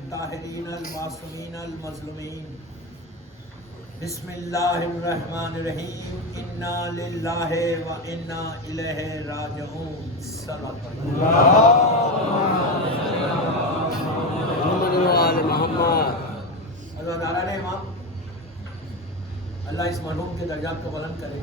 الطاہرین المعصومین المظلومین بسم اللہ الرحمن الرحیم انا للہ و انا الیہ راجعون صلی اللہ علیہ امام اللہ اس مرحوم کے درجات کو بلند کرے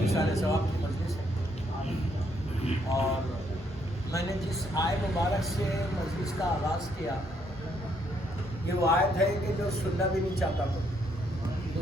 اشارہ ثواب کی مجلس ہے اور میں نے جس آیت مبارک سے مجلس کا آغاز کیا یہ وہ آیت ہے کہ جو سننا بھی نہیں چاہتا تو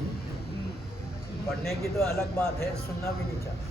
پڑھنے کی تو الگ بات ہے سننا بھی نہیں چاہتا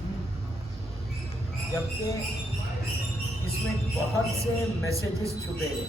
جبکہ اس میں بہت سے میسیجز چھپے ہیں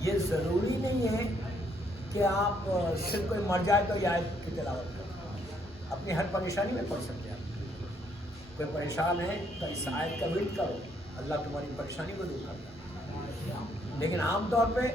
یہ ضروری نہیں ہے کہ آپ صرف کوئی مر جائے تو یہ آیت کی تلاوت کریں اپنی ہر پریشانی میں پڑھ سکتے ہیں کوئی پریشان ہے تو اس آیت کا ورد کرو اللہ تمہاری پریشانی کو دور کرتا ہے لیکن عام طور پہ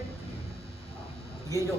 یہ جو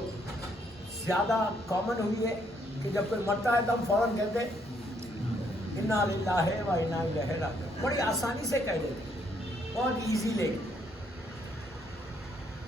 زیادہ کامن ہوئی ہے کہ جب کوئی مرتا ہے تو ہم فوراً کہتے ہیں انا للہ و انا الیہ راجعون بڑی آسانی سے کہہ دیتے بہت ایزی لے کے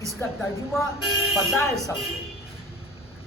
اس کا ترجمہ پتہ ہے سب کو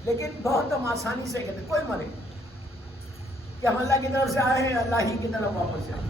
لیکن بہت ہم آسانی سے کہتے کوئی مرے کہ ہم اللہ کی طرف سے آئے ہیں اللہ ہی کی طرف واپس جائیں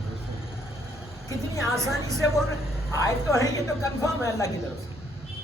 کتنی آسانی سے بول رہے آئے تو ہیں یہ تو کنفرم ہے اللہ کی طرف سے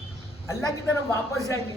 اللہ کی طرف واپس جائیں گے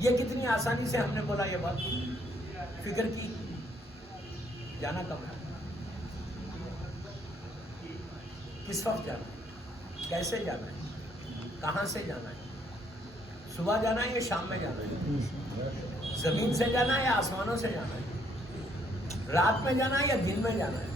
یہ کتنی آسانی سے ہم نے بولا یہ بات فکر کی جانا کب ہے کس وقت جانا ہے کیسے جانا ہے کہاں سے جانا ہے صبح جانا ہے یا شام میں جانا ہے زمین سے جانا ہے یا آسمانوں سے جانا ہے رات میں جانا ہے یا دن میں جانا ہے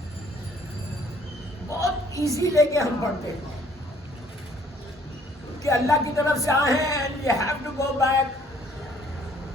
بہت ایزی لے کے ہم پڑھتے ہیں کہ اللہ کی طرف سے آئے ہیں and we have to go back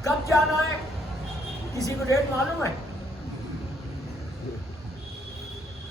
کب جانا ہے کسی کو ڈیٹ معلوم ہے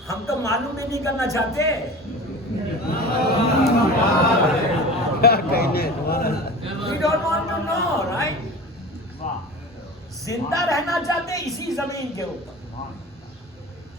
ہم تو معلوم بھی نہیں کرنا چاہتے We don't want to know, right? زندہ رہنا چاہتے اسی زمین کے اوپر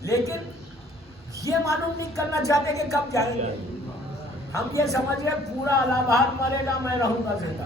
لیکن یہ معلوم نہیں کرنا چاہتے کہ کب جائیں گے ہم یہ سمجھ رہے پورا الہ آباد مرے گا میں رہوں گا زندہ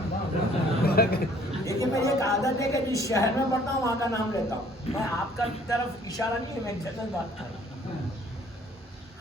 لیکن میری ایک عادت ہے کہ جس شہر میں پڑھتا ہوں وہاں کا نام لیتا ہوں میں آپ کا طرف اشارہ نہیں ہے میں جنرل بات کر رہا ہوں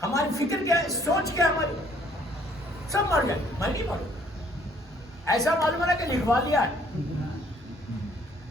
ہماری فکر کیا ہے سوچ کیا ہماری سب مر جائیں میں نہیں مروں ایسا معلوم ہے کہ لکھوا لیا ہے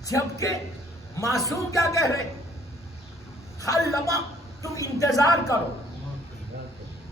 جبکہ معصوم کیا کہہ رہے ہر لمحہ تم انتظار کرو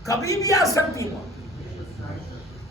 کبھی بھی آ سکتی ہو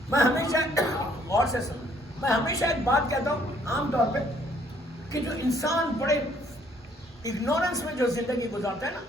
میں ہمیشہ غور سے سمجھ میں ہمیشہ ایک بات کہتا ہوں عام طور پہ کہ جو انسان بڑے اگنورنس میں جو زندگی گزارتا ہے نا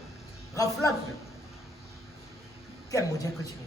غفلت میں کہ مجھے کچھ نہیں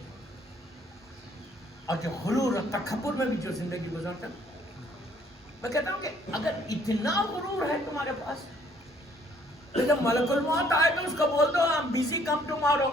اور جو غرور اور تکبر میں بھی جو زندگی گزارتا ہے میں کہتا ہوں کہ اگر اتنا غرور ہے تمہارے پاس تو جب ملک الموت آئے تو اس کو بول دو I'm busy come tomorrow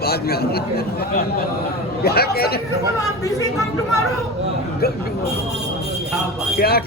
بعد میں I'm busy come tomorrow کیا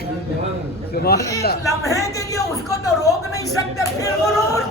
لمحے کے لیے اس کو تو روک نہیں سکتے پھر غرور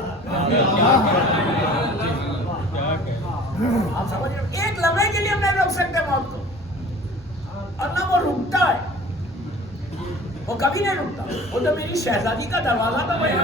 آپ سمجھ رہے ایک لمحے کے لیے ہم نہیں روک سکتے موت کو اور نہ وہ رکتا ہے وہ کبھی نہیں رکتا وہ تو میری شہزادی کا دروازہ تھا وہیں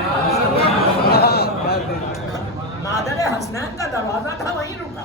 مادر حسنین کا دروازہ تھا وہیں رکا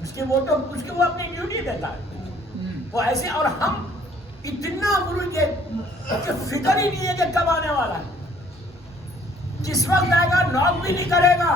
اس کی وہ اپنی ڈیوٹی دیتا ہے وہ ایسے اور ہم اتنا غرور کہ فکر ہی نہیں ہے کہ کب آنے والا ہے جس وقت آئے گا نوک بھی نہیں کرے گا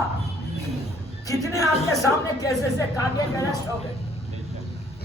کتنے آپ کے سامنے کیسے سے کاٹے اریسٹ ہو گئے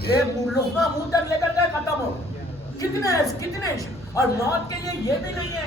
یہ لقمہ منہ تک لے کر گئے ختم ہو کتنے اور موت کے لیے یہ بھی نہیں ہے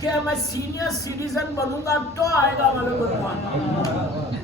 کہ میں سینئر سٹیزن بنوں گا تو آئے گا ملک الموت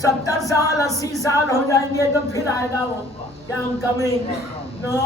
70 سال 80 سال ہو جائیں گے تو پھر آئے گا وہ کیا ہم کمنگ نو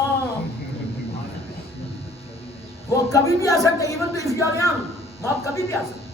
وہ کبھی بھی آ سکتے ایون تو اف یو آر ینگ موت کبھی بھی آ سکتے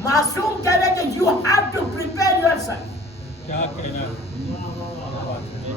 معصوم کہہ رہے کہ you have to prepare yourself کیا کہنا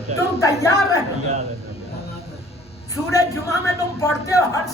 تم تیار رہو سورہ جمعہ میں تم پڑھتے ہو ہر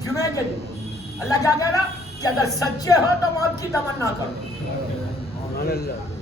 جمعے کے دن اللہ کیا کہہ رہا کہ اگر سچے ہو تو موت کی تمنا کرو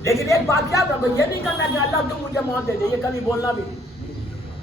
لیکن ایک بات یاد رکھو، یہ نہیں کرنا کہ اللہ تم مجھے موت دے دے، یہ کبھی بولنا بھی نہیں،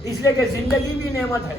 اس لیے کہ زندگی بھی نعمت ہے.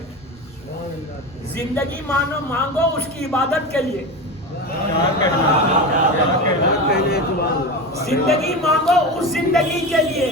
زندگی مانگو اس کی عبادت کے لیے، زندگی مانگو اس زندگی کے لیے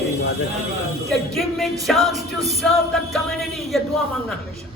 کہ give me chance to serve the community. یہ دعا مانگنا ہمیشہ،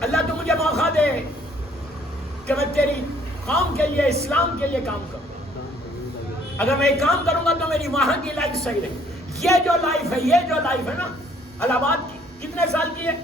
اللہ تو مجھے موقع دے کہ میں تیری قوم کے لیے، اسلام کے لیے کام کروں. اگر میں کام کروں گا تو میری وہاں کی لائف صحیح رہے. یہ جو لائف ہے نا الہ آباد کی، کتنے سال کی ہے؟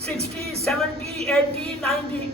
60 70 80 90،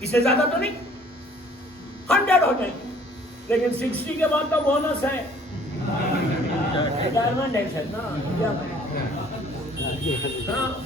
اس سے زیادہ تو نہیں، 100 ہو جائیں گے. لیکن 60 کے بعد تو بونس ہے، ریٹائرمنٹ ہے نا،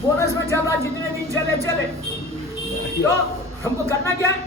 بونس میں چل رہا، جتنے دن چلے. تو ہم کو کرنا کیا ہے؟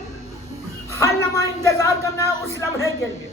ہر لمحہ انتظار کرنا ہے اس لمحے کے لیے.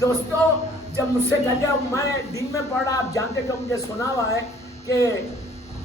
دوستو جب مجھ سے کہتے ہیں، میں دن میں پڑھ رہا، آپ جانتے جو مجھے سنا ہوا ہے کہ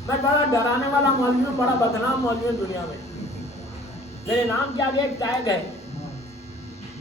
میں بڑا ڈرانے والا مولوی ہوں، بڑا بدنام مولوی ہوں دنیا میں. میرے نام کے آگے ایک ٹیگ ہے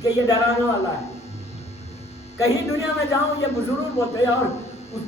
کہ یہ ڈرانے والا ہے. کہیں دنیا میں جاؤں یہ بزرگ بولتے ہیں اور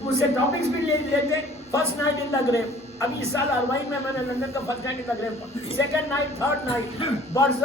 مجھ سے ٹاپکس بھی لے لیتے. فرسٹ نائٹ ان دا گریو، ابھی اس سال 40 میں نے لندن کا فرسٹ نائٹ ان دا گریو، سیکنڈ نائٹ، تھرڈ نائٹ، برس،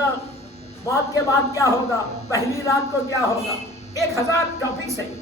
موت کے بعد کیا ہوگا، پہلی رات کو کیا ہوگا، 1000 ٹاپکس ہیں.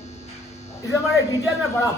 اسے بڑے ڈیٹیل میں پڑھا.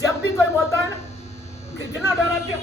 جب بھی کوئی بولتا ہے نا کتنا ڈراتے ہو،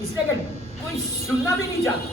اس لیے کہ کوئی سننا بھی نہیں چاہتا.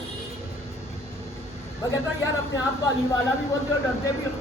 میں کہتا ہوں یار اپنے آپ کو علی والا بھی بولتے ہو، ڈرتے بھی ہو.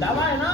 دعویٰ ہے نا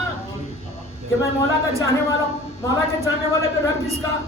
کہ میں مولا کا چاہنے والا ہوں. مولا کے چاہنے والے تو ڈر کس کا،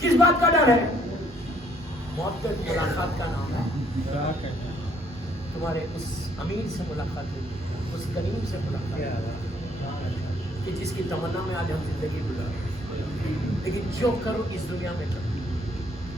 کس بات کا ڈر ہے؟ موت کے ملاقات کا نام ہے. تمہارے اس امیر سے ملاقات ہوئی، اس کریم سے ملاقات کہ جس کی تمنا میں آج ہم زندگی گزار. لیکن جو کرو اس دنیا میں کرو.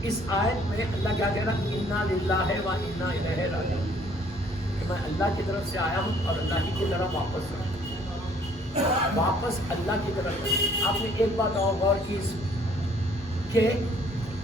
اس آیت میں اللہ کیا کہہ رہا؟ انا للہ و انا الیہ راجعون، کہ میں اللہ کی طرف سے آیا ہوں اور اللہ ہی کی طرف واپس اللہ کی طرف. آپ نے ایک بات اور غور کی کہ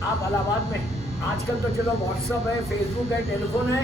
آپ الہ آباد میں آج کل تو چلو واٹس ایپ ہے، فیس بک ہے، ٹیلی فون ہے،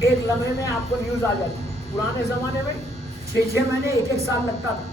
ایک لمحے میں آپ کو نیوز آ جاتی. پرانے زمانے میں 6 مہینے 1 سال لگتا تھا.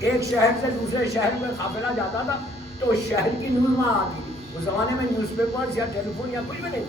ایک شہر سے دوسرے شہر میں قافلہ جاتا تھا تو اس شہر کی نیوز وہاں آتی تھی. اس زمانے میں نیوز پیپرز یا ٹیلی فون یا کوئی بھی نہیں،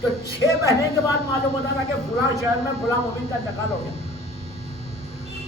تو 6 مہینے کے بعد معلوم ہوتا تھا کہ فلاں شہر میں فلاں مومن کا انتقال ہو گیا،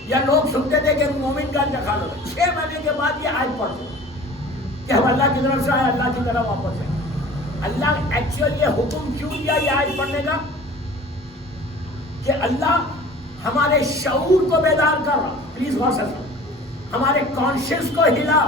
یا لوگ سنتے تھے کہ مومن کا انتقال ہو گیا. 6 مہینے کے بعد یہ آیت پڑھتے کہ ہم اللہ کی طرف سے آئے، اللہ کی طرف واپس ہے. اللہ ایکچوئل یہ حکم کیوں دیا یہ آیت پڑھنے کا؟ کہ اللہ ہمارے شعور کو بیدار کر رہا. پلیز غور سے سنو، ہمارے کانشیس کو ہلا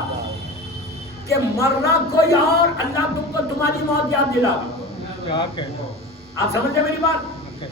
کہ مرنا کوئی اور، اللہ تم کو تمہاری موت یاد دلا. آپ سمجھتے میری بات؟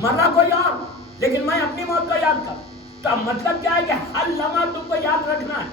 مرنا کوئی اور لیکن میں اپنی موت کو یاد کر. تو مطلب کیا ہے کہ ہر لمحہ تم کو یاد رکھنا ہے.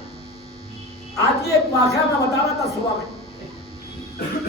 آج یہ ایک واقعہ میں بتا رہا تھا صبح میں.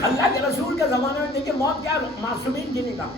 اللہ کے رسول کے زمانے میں دیکھیں موت کیا معصومین کی نگاہ.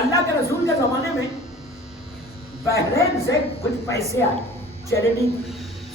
اللہ کے رسول کے زمانے میں بحرین سے کچھ پیسے آئے چیریٹی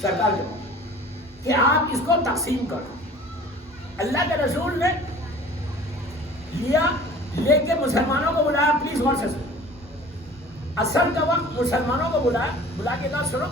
سرکار کے کہ آپ اس کو تقسیم کرو. اللہ کے رسول نے لیا، لے کے مسلمانوں کو بلایا. پلیز غور سے سنو، اثر کا وقت مسلمانوں کو بلایا، بلا کے کہا سنو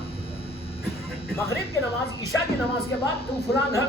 مغرب کی نماز، عشاء کی نماز کے بعد تم فلاں گھر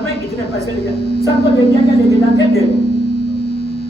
میں اتنے پیسے لے جائے. سب کو لے کے جا کے دے دو.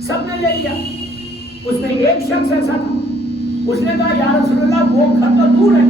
سب نے لے لیا. اس میں ایک شخص ایسا تھا، اس نے کہا یا رسول اللہ وہ گھر تو دور ہے،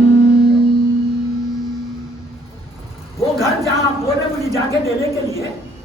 وہ گھر جہاں آپ بولے مجھے جا کے دینے کے لیے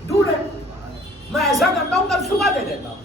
دور ہے، میں ایسا کرتا ہوں کل صبح دے دیتا ہوں.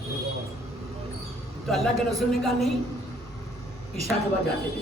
تو اللہ کے رسول نے کہا نہیں، عشاء کے بعد جا کے دے.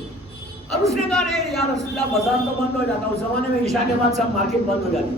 اور اس نے کہا نہیں یا رسول اللہ بازار تو بند ہو جاتا. اس زمانے میں عشاء کے بعد سب مارکیٹ بند ہو جاتی،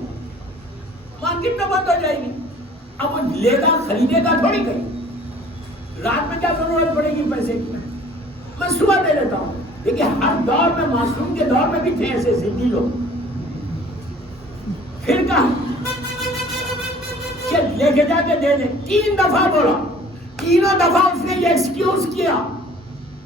مارکیٹ تو بند ہو جائے گی. اب وہ لے گا، خریدے گا تھوڑی کہیں، رات میں کیا ضرورت پڑے گی پیسے کی، میں صبح دے دیتا ہوں. دیکھیے ہر دور میں، معصوم کے دور میں بھی تھے ایسے ضدی لوگ. پھر کہا کہ لے کے جا کے دے دیں. 3 دفعہ بولا، تینوں دفعہ اس نے یہ ایکسکیوز کیا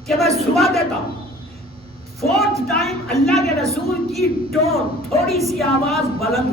کہ میں صبح دیتا ہوں. 4th ٹائم اللہ کے رسول کی ٹون، تھوڑی سی آواز بلند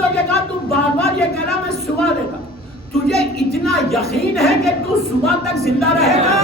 ہو کے کہا تم بار بار یہ کہہ رہا میں صبح دیتا ہوں، تجھے اتنا یقین ہے کہ تو صبح تک زندہ رہے گا؟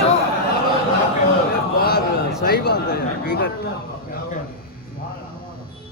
صحیح بات ہے حقیقت.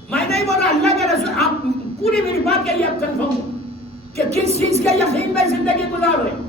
میں نہیں بول رہا اللہ کے رسول، آپ پوری میری بات کے لیے آپ کنفرم ہو کہ کس چیز کے یقین میں زندگی گزار رہے ہیں،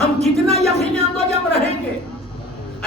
ہم کتنا یقین ہے ہم کو کہ ہم رہیں گے.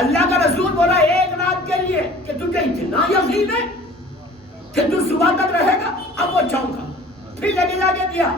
اللہ کا رسول بولا ایک رات کے لیے کہ تجھے اتنا یقین ہے کہ تو صبح تک رہے گا. اب وہ چونکا، پھر لگے جا کے دیا.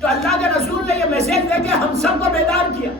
تو اللہ کے رسول نے یہ میسج دے کے ہم سب کو بیدار کیا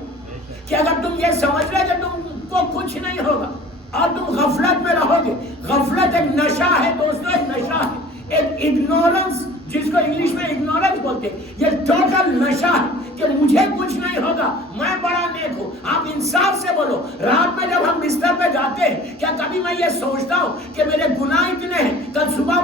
کہ اگر تم یہ سمجھ رہے کہ تم کو کچھ نہیں ہوگا اور تم غفلت میں رہو گے. غفلت ایک نشہ ہے دوستو، ایک نشہ ہے، ایک اگنورنس جس کو انگلش میں اگنورنس بولتے ہیں. یہ ٹوٹل نشہ ہے کہ مجھے کچھ نہیں ہوگا، میں بڑا نیک ہوں. آپ انصاف سے بولو، رات میں جب ہم بستر پہ جاتے ہیں کیا کبھی میں یہ سوچتا ہوں کہ میرے گناہ اتنے ہیں، کل صبح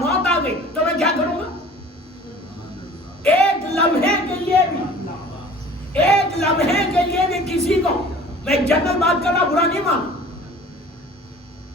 موت آ گئی تو میں کیا کروں گا؟ ایک لمحے کے لیے بھی کسی کو، میں جنرل بات کر رہا، برا نہیں مانوں،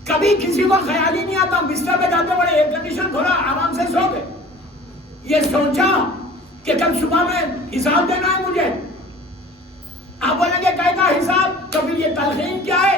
کبھی کسی کو خیال ہی نہیں آتا بستر پہ جاتے بڑے ایئر کنڈیشن کھولا آرام سے سو گئے، یہ سوچا کہ کل صبح میں حساب دینا ہے مجھے. آپ بولیں گے کہے کا حساب؟ کبھی یہ تلخین کیا ہے؟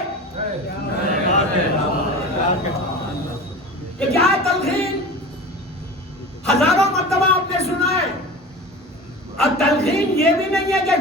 یہ کیا ہے تلخین؟ ہزاروں مرتبہ آپ نے سنا ہے. اور تلخین یہ بھی نہیں ہے کہ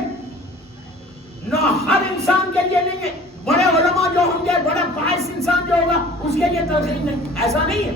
ہر انسان کے لیے نہیں ہے. بڑے علماء جو ہوں گے، بڑا باعث انسان جو ہوگا اس کے لیے تلخین نہیں، ایسا نہیں ہے.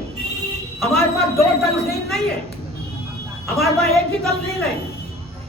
ہمارے پاس دو تلخین نہیں ہے، ہمارے پاس ایک ہی تلخین ہے.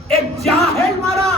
ایک جاہل مرا،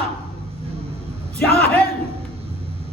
جاہل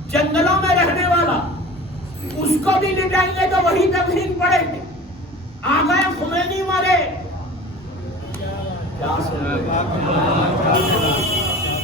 جنگلوں میں رہنے والا، اس کو بھی لٹائیں گے تو وہی تلخین پڑے گے. آغا خمینی مرے،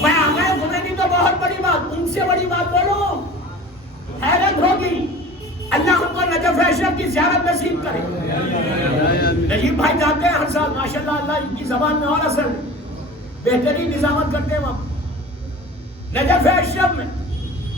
میں آغا خمینی تو بہت بڑی بات، ان سے بڑی بات بولو، حیرت ہوگی. اللہ ہم کو نجف اشرف کی زیارت نصیب کرے. نجیب بھائی جاتے ہیں ہر سال ماشاءاللہ، اللہ ان کی زبان میں اور اثر بہترین نظامت کرتے ہیں. وہاں نجف اشرف میں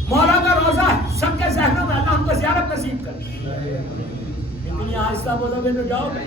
مولا کا روزہ ہے، سب کے ذہنوں میں، اللہ ہم کو زیارت نصیب کرے. اتنی آہستہ بولو گے تو جاؤ گے.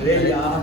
ارے یار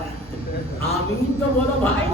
آمین تو بولو بھائی.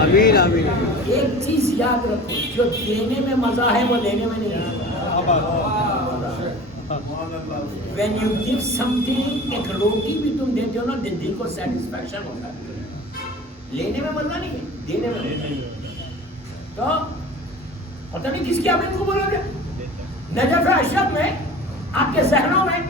آمین آمین. ایک چیز یاد رکھو، جو دینے میں مزہ ہے وہ لینے میں نہیں ہے. When you give something، ایک روٹی بھی تم دیتے ہو نا، دل کو سیٹسفیکشن ہوتا ہے. لینے میں مزہ نہیں ہے، دینے میں مزہ ہے. تو پتہ نہیں کس کی آمین کو بولو گے. نجف اشرف میں آپ کے ذہنوں میں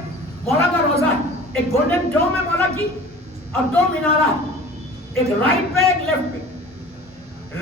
مولا کا روزہ ہے، ایک گولڈن ڈوم ہے مولا کی اور دو مینارہ ہے، ایک رائٹ پہ ایک لیفٹ پہ.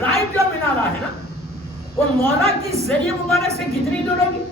رائٹ جو مینارہ ہے نا وہ مولا کی ذریعے مبارک سے کتنی دور ہوگی؟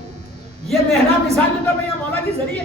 یہ محراب مثال کے طور پہ یہ مولا کی ذریعے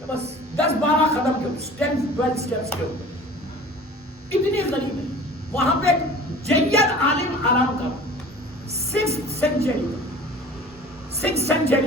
تو بس 10-12 قدم کے 10-12 سٹیپس کے اوپر، اتنی قریب ہے. وہاں پہ ایک جید عالم آرام کا 6th سینچری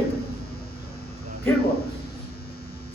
پہ، پھر وہ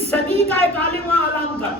صدی کا ایک عالم وہاں آرام کا،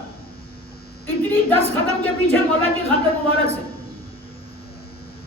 اتنی 10 قدم کے پیچھے مولا کی خط مبارک سے.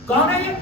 کون ہے یہ؟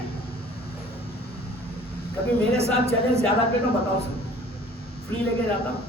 کبھی میرے ساتھ چلے زیادہ پہ تو بتاؤ سر، فری لے کے جاتا ہوں.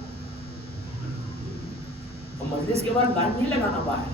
مجلس کے بعد لائن نہیں لگانا باہر،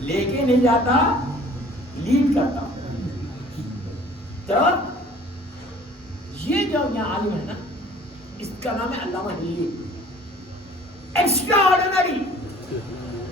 لے کے نہیں جاتا، لیڈ کرتا ہوں. تو یہ جو یہاں عالم ہے نا، اس کا نام ہے علامہ ہلی. ایکسٹرا آرڈینری،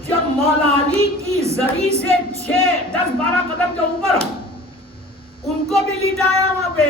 جب مولا علی کی زری سے 6-10-12 قدم کے اوپر ہو، ان کو بھی لٹایا وہاں پہ،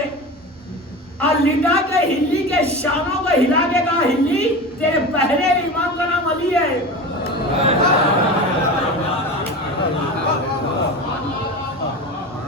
اور لٹا کے ہلی کے شانوں کو ہلا کے کہا ہلی تیرے پہلے امام کا نام علی ہے.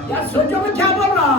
یار سوچو میں کیا بول رہا،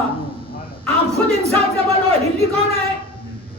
آپ خود انصاف سے بولو. ہلی کون ہے؟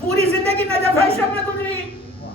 پوری زندگی نجف اشرف میں گزری،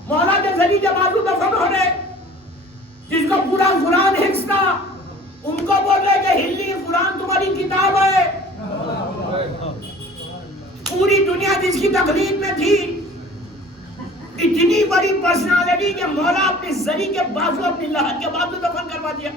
مولا کے ذریعے جب آزو دفن ہو رہے، جس کو پورا قرآن حفظ تھا، ان کو بول رہے کہ ہلی قرآن تمہاری کتاب ہے. پوری دنیا جس کی تقلید میں تھی، اتنی بڑی پرسنالٹی کہ مولا اپنی زری کے بازو، اپنی لحد کے بازو دفن کروا دیا.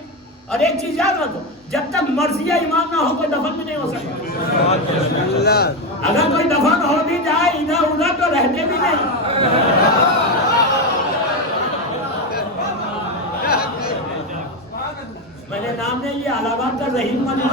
اور ایک چیز یاد رکھو، جب تک مرضیہ امام نہ ہو کوئی دفن بھی نہیں ہو سکتا. اگر کوئی دفن ہو بھی جائے ادھر ادھر تو رہتے بھی نہیں. میں نے نام نہیں لیا، الہ آباد کا رحیم ملک.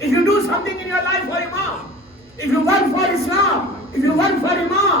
If you do something in your life for Imam, if you work for Islam, if you work for Imam,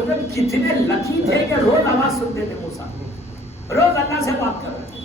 سوچو کتنے لکی تھے کہ روز آواز سنتے تھے موسیٰ، روز اللہ سے بات کر رہے تھے۔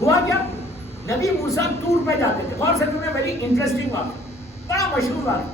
ہوا کیا؟ نبی موسیٰ ٹور پہ جاتے تھے۔ غور سے تمہیں بڑی انٹرسٹنگ بات ہے، بڑا مشہور بات ہے،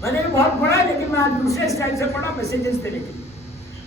میں نے بھی بہت پڑھا ہے لیکن میں آج دوسرے اسٹائل سے پڑھا میسیجز دینے کے لیے۔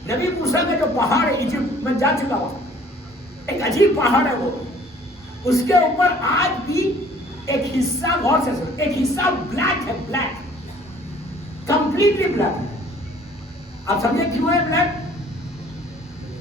نبی موسیٰ کا جو پہاڑ ہے ایجپٹ میں جا چکا ہوں، ایک عجیب پہاڑ ہے وہ، اس کے اوپر آج بھی ایک حصہ، غور سے سنو، ایک حصہ بلیک ہے، بلیک، کمپلیٹلی بلیک۔ آپ سمجھے کیوں ہے بلیک؟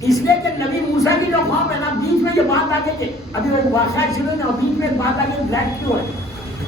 اس لیے کہ نبی موسیٰ کی جو قوم ہے نا، بیچ میں یہ بات آ گئی ہے، ابھی وہ واقعہ شروع نا، بیچ میں ایک بات آ گئی بلیک کیوں ہے۔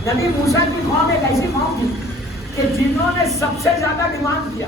نبی موسیٰ کی قوم ایک ایسی قوم تھی کہ جنہوں نے سب سے زیادہ ڈیمانڈ کیا۔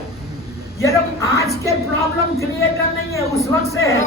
یہ لوگ آج کے پرابلم کریٹر نہیں ہے، اس وقت سے ہے۔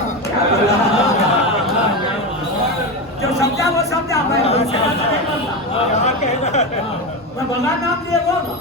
جو سمجھا وہ سمجھا، میں بغیر نام لیے وہ نا،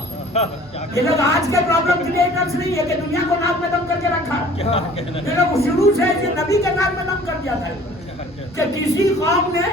یہ لوگ آج کے پرابلم کریٹرز نہیں ہے کہ دنیا کو ناک میں دم کر کے رکھا، یہ لوگ شروع سے جو نبی کے ناک میں دم کر دیا تھا کہ کسی قوم نے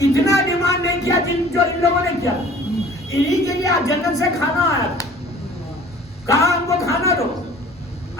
اتنا ڈیمانڈ نہیں کیا جو ان لوگوں نے کیا۔ انہی کے لیے جنت سے کھانا آیا، کہا ہم کو کھانا دو۔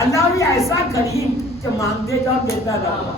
اللہ بھی ایسا کریم کہ مانگتے جاؤ دیتا جاؤ،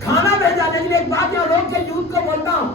کھانا بھیجا۔ لیکن ایک بات یہاں روک کے یوتھ کو بولتا ہوں،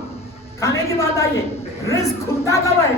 کھانے کی بات آئی ہے، رزق کھلتا کب ہے؟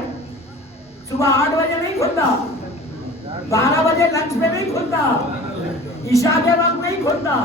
صبح 8 بجے نہیں کھلتا، 12 بجے لنچ پہ نہیں کھلتا، عشاء کے وقت نہیں کھلتا۔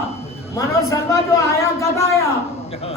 منو سلوا جو آیا کب آیا؟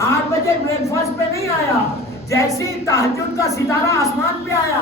8 بجے بریک فاسٹ پہ نہیں آیا، جیسے ہی تہجد کا ستارہ آسمان پہ آیا،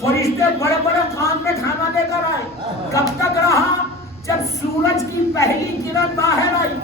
فرشتے بڑے بڑے خان میں کھانا لے کر آئے۔ کب تک رہا؟ جب سورج کی پہلی کرن باہر آئی،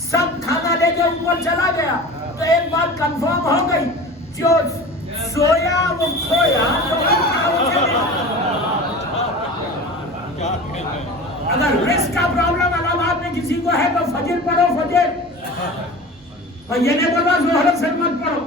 سب کھانا لے کے اوپر چلا گیا۔ تو ایک بات کنفرم ہو گئی، جو سویا وہ کھویا، جو اٹھا وہ چلا۔ اگر رزق کا پرابلم الہ آباد میں کسی کو ہے تو فجر پڑھو، فجر، اور یہ نہیں بولا ظہر سے مت پڑھو۔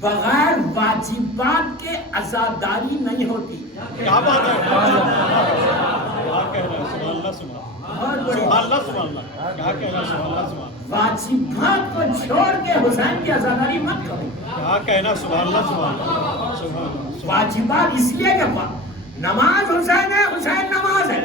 بغیر واجبات کے عزاداری نہیں ہوتی۔ کیا بات ہے، واجبات کو چھوڑ کے حسین کی عزاداری مت کرو۔ کیا کہنا، سبحان اللہ، سبحان اللہ۔ واجبات اس لیے کہ نماز حسین ہے، حسین نماز ہے،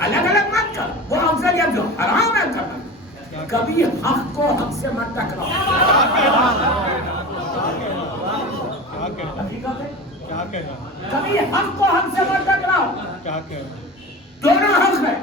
الگ الگ مت کر۔ وہ افضلیت جو حرام ہے کرنا، کبھی حق کو حق سے مت ٹکراؤ۔ کیا کہنا، کبھی حق کو حق سے مت ٹکراؤ، کیا کہنا، دونوں حق ہے۔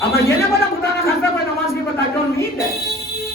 اب میں یہ نہیں بولا خدا نہ خاصا کوئی نماز نہیں بتا، جو نیند ہے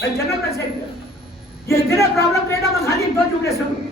میں جنت میں سے یہ اتنے پرابلم بیٹا میں خالی 2 جملے سنوں۔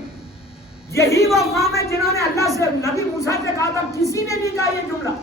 یہی وہ قوم ہے جنہوں نے اللہ سے، نبی موسیٰ سے کہا تھا، کسی نے نہیں کہا یہ جملہ،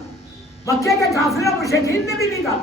مکے کے کافر و مشرکین نے بھی نہیں کہا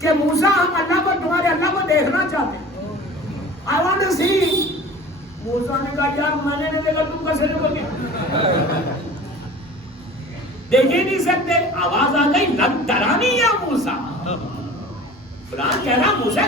کہ موسیٰ ہم اللہ کو، تمہارے اللہ کو دیکھنا چاہتے ہیں، I want to see۔ موسیٰ نے کہا یار میں نے نہیں دیکھا، تم کیسے دیکھو گے؟ دیکھ ہی نہیں سکتے۔ آواز آ گئی، لن ترانی یا موسیٰ، قرآن کہہ رہا موسیٰ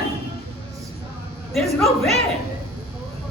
there is no way۔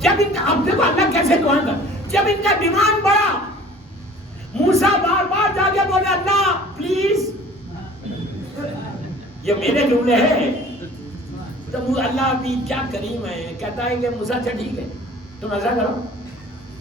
جب ان کا، اب دیکھو اللہ کیسے دعا کر، جب ان کا ڈیمانڈ بڑا، موسیٰ بار بار جا کے بولے اللہ پلیز، یہ میرے جملے ہیں، تو اللہ بھی کیا کریم ہے، کہتا ہے کہ موسیٰ اچھا ٹھیک ہے، تم ایسا کرو،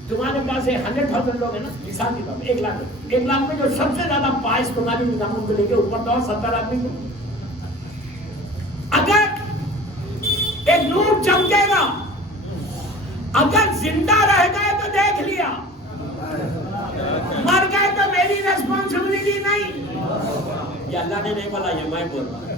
تمہارے پاس 100,000 لوگ ہیں نا، مثال کی بات، 1 لاکھ میں جو سب سے زیادہ پائس تمہاری نظاموں کو لے کے اوپر تو 70 آدمی کو، اگر ایک نور چمکے گا، اگر زندہ رہ گئے تو دیکھ لیا، مر گئے تو میری ریسپانسبلٹی نہیں۔ یہ اللہ نے نہیں بولا، یہ میں بول رہا ہوں۔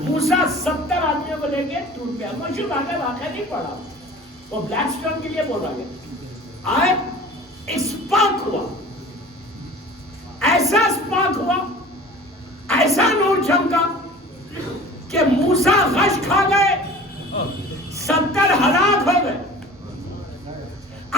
موسیٰ 70 آدمیوں کو لے کے ٹوٹ گیا، مشہور آگے واقعہ نہیں پڑا، وہ بلیک سٹون کے لیے بول رہا گیا، آئے اسپاک ہوا، ایسا اسپاک ہوا، ایسا نور چمکا کہ موسیٰ غش کھا گئے، 70 ہلاک ہو گئے۔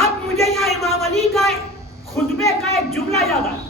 اب مجھے یہاں امام علی کا خطبے کا ایک جملہ یاد آیا،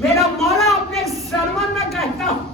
میرا مولا اپنے سرمن میں کہتا ہوں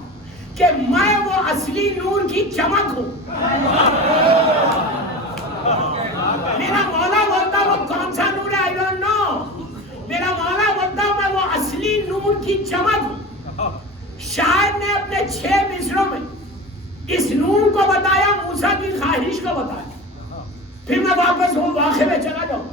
کہ میں وہ اصلی نور کی چمک ہوں۔ میرا مولا بولتا وہ کون سا نور ہے، I don't know۔ میرا مولا بولتا میں وہ اصلی نور کی چمک ہوں۔ شاعر نے اپنے 6 مصروں میں اس نور کو بتایا، موسیٰ کی خواہش کو بتایا۔ پھر میں واپس وہ واقعے میں چلا جاؤں.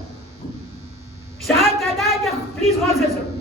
شاید کہتا ہے کہ پلیز غور سے سنو,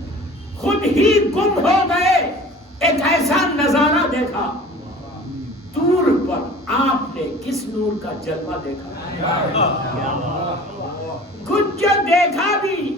خود ہی گم ہو گئے, ایک ایسا نظارہ دیکھا, دور پر آپ نے کس نور کا جلوہ دیکھا. کچھ جو دیکھا بھی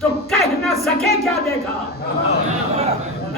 تو کہہ نہ سکے کیا دیکھا.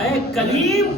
اے کلیم,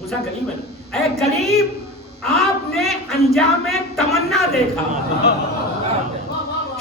موسیٰ کلیم ہے, اے کلیم آپ نے انجام تمنا دیکھا.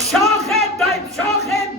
شوق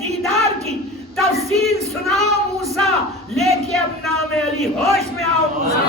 دیدار کی تفصیل سناؤ موسیٰ, لے کے اب نام علی ہوش میں آؤ موسیٰ.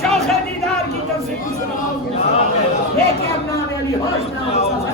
شوق دیدار کی تفصیل سناؤ لے کے اب نام علی ہوش میں آؤ موسیٰ.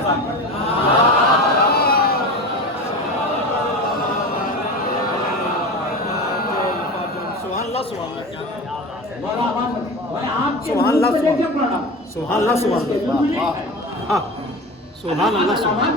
سبحان اللہ سبحان اللہ سبحان اللہ سبحان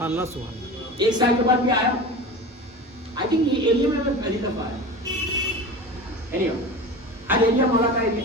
اللہ سبحان. ایک سال کے بعد بھی آیا, آئی تھنک یہ ایریا میں پہلی دفعہ آیا. آج ایریا مولا کا ایریا,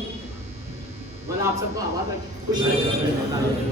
مولا آپ سب کو آواز آئی, خوش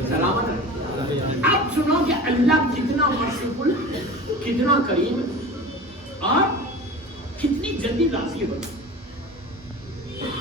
سلامت ہے. اب سنو کہ اللہ کتنا مرسیفل, کتنا کریم اور کتنی جلدی راضی ہو.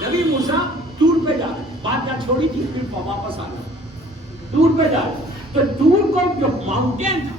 نبی موسیٰ دور پہ جا رہے, بات نہ چھوڑی تھی, پھر واپس آ رہے, دور پہ جا رہے. تو دور کو جو ماؤنٹین تھا,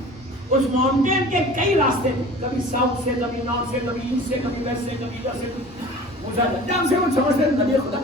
اس ماؤنٹین کے کئی راستے تھے, کبھی ساؤتھ سے, کبھی نارتھ سے, کبھی ایسٹ سے, کبھی ویسٹ سے, کبھی ادھر سے. موسیٰ جان سے وہ سمجھتے ہیں نبی خدا.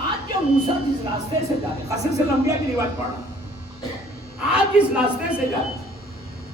آج جو موسیٰ جس راستے سے جا رہے, قصص الانبیاء کی روایت پڑھ رہا, آج جس راستے سے جا رہے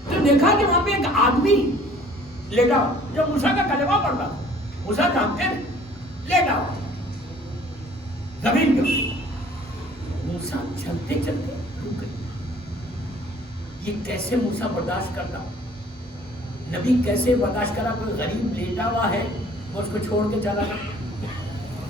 تو دیکھا کہ وہاں پہ ایک آدمی لیٹا جو موسیٰ کا کلمہ پڑھتا. موسیٰ جانتے ہیں لیٹا زمین پہ. موسیٰ چلتے چلتے رک گئے. یہ کیسے موسیٰ برداشت کرتا, نبی کیسے برداشت کرا؟ کوئی غریب لیٹا ہوا ہے وہ اس کو چھوڑ کے چلا گیا.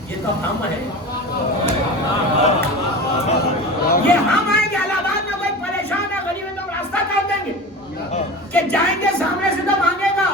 یہ تو ہم ہیں, یہ ہم ہیں کہ الہ آباد میں کوئی پریشان ہے, غریب ہے, تو ہم راستہ کر دیں گے کہ جائیں گے سامنے سے تو مانگے گا.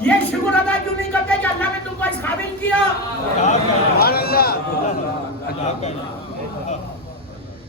یہ شکر ادا کیوں نہیں کرتے کہ اللہ نے تم کو اس قابل کیا.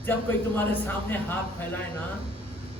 جب کوئی تمہارے سامنے ہاتھ پھیلائے نا,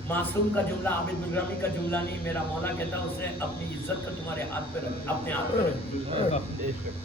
معصوم کا جملہ, عابد بن ربیع کا جملہ نہیں, میرا مولا کہتا اس نے اپنی عزت کا تمہارے ہاتھ پہ رکھ, اپنے ہاتھ پہ رکھ.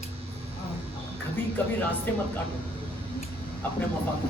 کبھی کبھی راستے مت کاٹو اپنے موقع کو.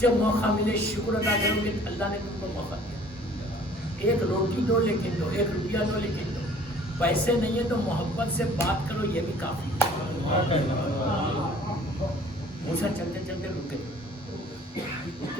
جب موقع ملے شکر ادا کرو کہ اللہ نے تم کو موقع دیا. ایک روٹی دو لیکن دو, ایک روپیہ دو لیکن دو. پیسے نہیں ہے تو محبت سے بات کرو, یہ بھی کافی. موسیٰ چلتے چلتے رکے,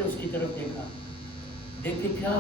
اس کی طرف دیکھا, دیکھ کے کیا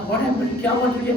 کیا ہوا تجھے,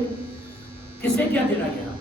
کس نے کیا دینا گیا؟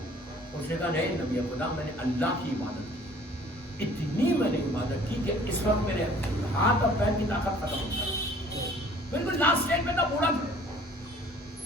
اس نے کہا نہیں نبی خدا, میں نے اللہ کی عبادت کی, اتنی میں نے عبادت کی کہ اس وقت میرے ہاتھ اور پیر کی طاقت ختم ہو گئی. بالکل لاسٹ اسٹیج میں تھا, بوڑھا تھا,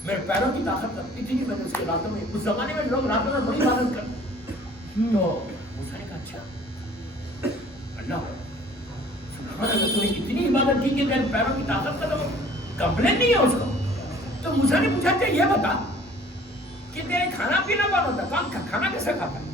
میرے پیروں کی طاقت کرتی تھی. میں نے اس کے راتوں میں, اس زمانے میں لوگ راتوں میں بڑی عبادت کرتے. تو موسیٰ نے کہا اچھا اللہ تم نے اتنی عبادت کی کہ میرے پیروں کی طاقت ختم ہو, کمپلین نہیں ہے اس کو. تو موسیٰ نے پوچھا کہ یہ بتا کہ تیرے کھانا پینا کون ہوتا ہے, کھانا کیسے کھاتا ہے؟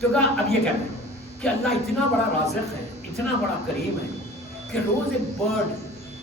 تو کہا اب یہ کہتے ہیں کہ اللہ اتنا بڑا رازق ہے, اتنا بڑا کریم ہے کہ روز ایک برڈ,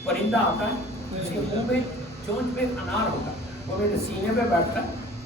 پرندہ آتا ہے, اس کے منہ میں چونچ میں ایک انار ہوتا, وہ میرے سینے پہ بیٹھتا,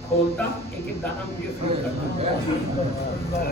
کھولتا, ایک ایک دانہ مجھے فروٹ کرتا.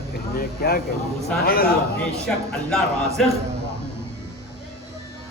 کیا کہ موسیٰ نے کہا بے شک اللہ رازق,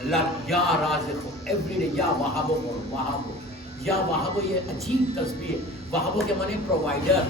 اللہ یا رازق ہو ایوری ڈے, یا وہاب ہو, وہاب ہو, یا وہاب ہو. یہ عجیب تسبیح ہے. وہاب ہو کے معنی پرووائڈر,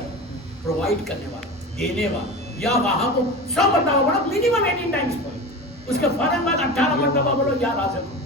پرووائڈ کرنے والا, دینے والا. یا وہاب ہو 100 مرتبہ بڑھو, منیمم 18 ٹائمز پڑھو. اس کے فوراً بعد 18 مرتبہ بولو یا رازق ہو.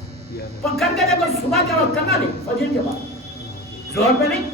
پر کر کے دیکھو, صبح کے وقت کرنا نہیں, فجر کے بعد, زہر پہ نہیں,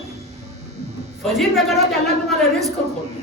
فجر پہ کرو کہ اللہ تمہارے رزق کو کھول دے.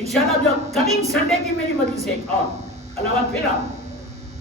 انشاءاللہ جو کمنگ سنڈے کی میری مجلس ہے اور علاوہ پھر آپ,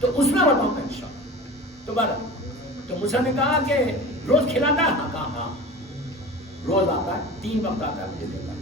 تو اس میں بتاؤں گا انشاءاللہ دوبارہ. تو موسیٰ نے کہا کہ روز کھلاتا ہے؟ کہا ہاں روز آتا ہے, 3 وقت آتا ہے مجھے دیتا ہے.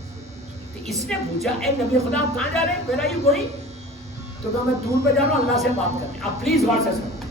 تو اس نے پوچھا اے نبی خدا آپ کہاں جا رہے ہیں؟ میرا یہ وہی. تو کہا میں دور پہ جا رہا ہوں اللہ سے بات کرنے. آپ پلیز غور سے سنو,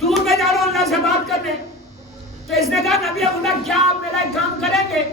دور پہ جا رہا ہوں اللہ سے بات کرنے. تو اس نے کہا نبی خدا کیا آپ میرا ایک کام کریں گے؟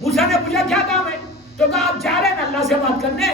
موسیٰ نے پوچھا کیا کام ہے؟ تو کہا آپ جا رہے ہیں اللہ سے بات کرنے,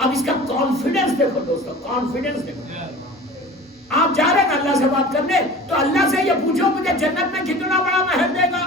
اب اس کا کانفیڈنس دیکھو دوستو، کانفیڈنس دیکھو. آپ جا رہے ہیں اللہ سے بات کرنے تو اللہ سے یہ پوچھو مجھے جنت میں کتنا بڑا محل دے گا،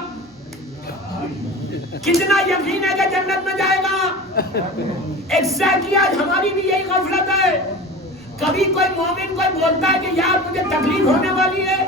کتنا یقین ہے کہ جنت میں جائے گا. ایگزیکٹلی آج ہماری بھی یہی غفلت ہے. کبھی کوئی مومن کوئی بولتا ہے کہ یار مجھے تکلیف ہونے والی ہے،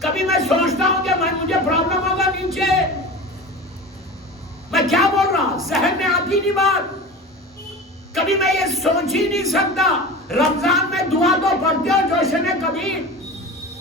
کبھی میں سوچتا ہوں کہ مجھے پرابلم ہوگا نیچے، میں کیا بول رہا، ذہن میں آتی نہیں بات. کبھی میں یہ سوچ ہی نہیں سکتا. رمضان میں دعا تو پڑھتے ہو جوشن کبیر،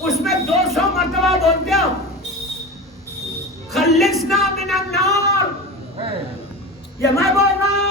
اس میں 200 مرتبہ بولتے ہو خلصنا من النار. یہ میں بول رہا،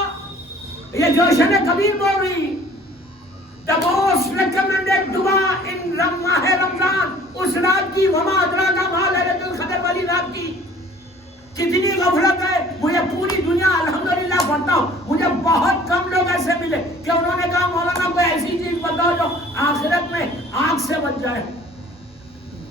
یہ جوشن کبیر بول رہی. The most recommended دعا ان ماہ رمضان، اس رات کی وما ادراک ما لیلۃ القدر والی رات کی. کتنی غفلت ہے. مجھے پوری دنیا الحمدللہ پڑھتا ہوں، مجھے بہت کم لوگ ایسے ملے کہ انہوں نے کہا مولانا کوئی ایسی چیز بتاؤ جو آخرت میں آگ سے بچ جائے.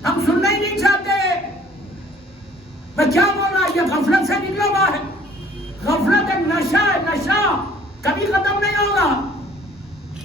ہم سننا ہی نہیں چاہتے. میں کیا بول رہا، یہ غفلت سے نکلا ہوا ہے. غفلت ایک نشہ ہے، نشہ کبھی ختم نہیں ہوگا.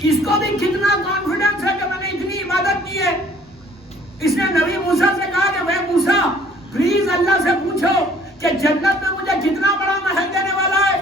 اس کو بھی کتنا کانفیڈنس ہے کہ میں نے اتنی عبادت کی ہے. اس نے نبی موسیٰ سے کہا کہ میں موسیٰ پلیز اللہ سے پوچھو کہ جنت میں مجھے کتنا بڑا محل دینے والا ہے.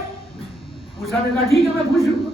موسیٰ نے کہا ٹھیک ہے میں پوچھ لوں گا.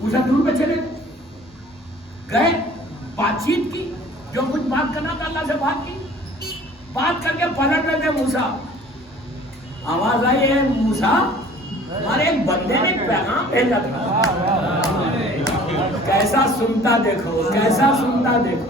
موسیٰ دور پہ چلے گئے، بات چیت کی، جو کچھ بات کرنا تھا اللہ سے بات کی. بات کر کے پلٹ رہے تھے موسیٰ، آواز آئی ہے موسیٰ ہمارے ایک بندے نے پیغام بھیجا تھا. کیسا سنتا دیکھو، کیسا سنتا دیکھو.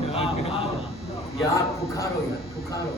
یار پکارو، یار پکارو.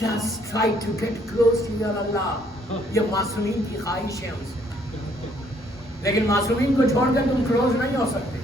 Just try to get close to your Allah. یہ معصومین کی خواہش ہے ان سے، لیکن معصومین کو چھوڑ کے تم کلوز نہیں ہو سکتے.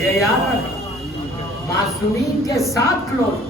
یہ یاد رکھو، معصومین کے ساتھ کلوز.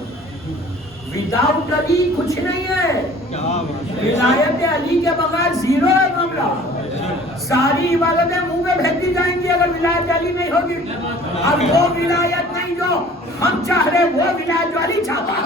وداؤٹ علی کچھ نہیں ہے. ولایت علی کے بغیر زیرو ہے معاملہ. ساری عبادتیں منہ میں بھیج دی جائیں گی اگر ولایت علی نہیں ہوگی. اب وہ ولایت نہیں جو ہم چاہ رہے، وہ ولایت جو علی چاہتا ہے.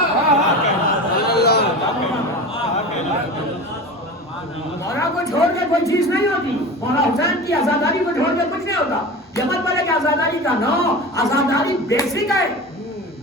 مولا کو چھوڑ کے کوئی چیز نہیں ہوتی. مولا حسین کی آزاداری کو چھوڑ کے کچھ نہیں ہوتا. یہ مت بولے کہ آزاداری کا نو، آزاداری بیسک ہے،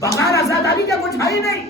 بغیر آزاداری کا کچھ ہے ہی نہیں.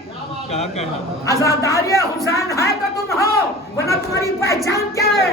آزاداری حسین ہے تو تم ہو، ورنہ تمہاری پہچان کیا ہے؟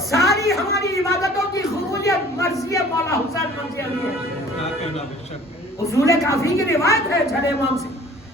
ساری ہماری عبادتوں کی قبولیت مرضی مولا حسین مرضی علی ہے. اصول کافی کی روایت ہے چھڑے امام سے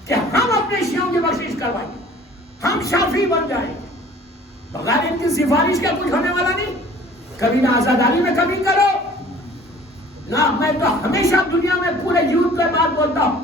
کہ ہم اپنے شیعوں کی بخشش کروائیں، ہم شافی بن جائیں. بغیر ان کی سفارش کا کچھ ہونے والا نہیں. کبھی نہ آزاداری میں کمی کرو نہ. میں تو ہمیشہ دنیا میں پورے یوتھ کو بات بولتا ہوں،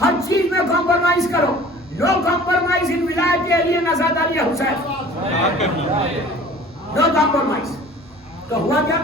ہر چیز میں کمپرومائز کرو. نو کمپرومائز ان ولایت علی اینڈ آزاداری حسین. Know compromise. تو ہوا کیا؟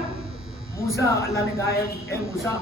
موسیٰ، اللہ نے کہا اے موسیٰ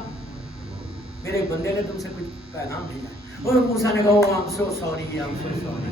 میرے بندے نے تم سے کچھ پیغام بھیجا ہے. اور موسیٰ نے کہا I'm so sorry, I'm so sorry.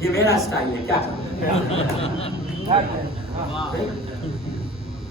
یہ میرا سٹائل ہے، کیا کریں.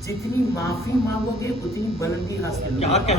جتنی معافی مانگو گے اتنی بلندی حاصل ہوگی.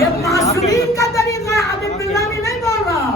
یہ معصومین کا طریقہ ہے، عابد باللہ بھی نہیں بول رہا.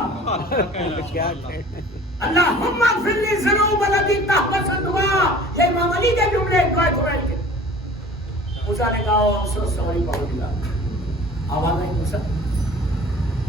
اللہم اغفر لی ذنوب التی تحبس الدعاء، یہ امام علی کے جملے دعا قرآن کے. موسیٰ نے کہا I'm so sorry پاؤ دلا. آواز آئی موسیٰ.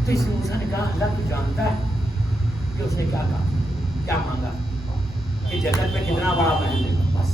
تو اس موسیٰ نے کہا اللہ تو جانتا ہے کہ اس نے کیا کہا، کیا مانگا کہ جنت میں کتنا بڑا محل ہے. بس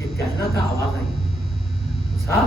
یہ کہنا تھا. آواز آئی موسیٰ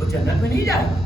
وہ جنت میں نہیں جائے گا،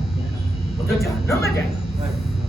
وہ تو جہنم میں جائے گا.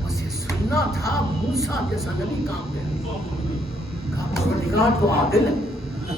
اسے سننا تھا موسیٰ جیسا نبی کام دے. کہا پروردگار تو عادل ہے،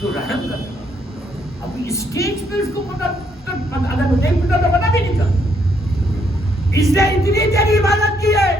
تو رحم کر. ابھی اسٹیج پہ اس کو پتا اگر نہیں پتا تو پتا بھی نہیں چلتا. اس نے اتنی تیری عبادت کی ہے.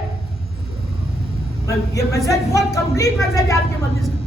یہ میسج بہت کمپلیٹ میسج آپ کی مجلس کا.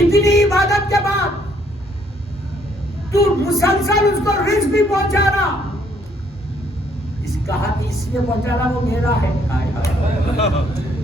اتنی عبادت کے بعد تو مسلسل اس کو رزق بھی پہنچا رہا. اس کہا کہ اس لیے پہنچا رہا وہ میرا ہے.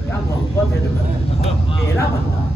کیا محبت ہے میرا بندہ،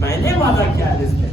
میں نے وعدہ کیا ہے رزق.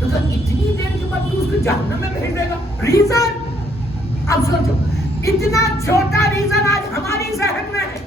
تو اتنی دیر کے بعد تو اس کو جہنم میں بھیج دے گا. ریزن اب سوچو، اتنا چھوٹا ریزن آج ہماری ذہن میں ہے.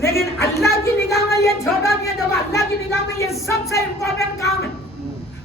لیکن اللہ کی نگاہ میں یہ چھوٹا نہیں ہے. جب اللہ کی نگاہ میں یہ سب سے امپورٹنٹ کام ہے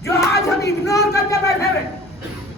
جو آج ہم اگنور کر کے بیٹھے ہوئے.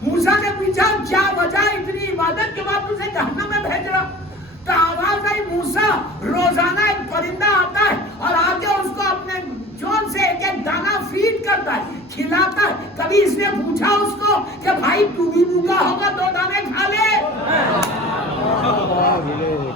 موسیٰ نے پوچھا کیا وجہ اتنی عبادت کے بعد تجھے جہنم میں بھیج رہا؟ تو آواز آئی موسیٰ روزانہ ایک پرندہ آتا ہے اور آ کے اس کو اپنے جون سے ایک ایک دانہ فیڈ کرتا ہے, کھلاتا ہے. کبھی اس نے پوچھا اس کو کہ بھائی تو بھی بھوکا ہوگا 2 دانے کھا لے؟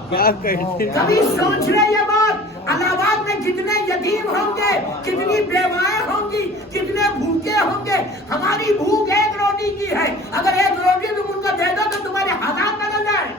کیا کہتے ہیں؟ کبھی سوچ رہے یہ بات الہ آباد میں کتنے یتیم ہوں گے, کتنی بیوائیں ہوں گی, کتنے بھوکے ہوں گے. ہماری بھوک 1 روٹی کی ہے, اگر 1 روٹی تم ان کو دے دو تو تمہارے حالات بدل جائیں.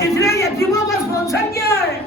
کتنے یتیموں کو اسپانسر کیا ہے,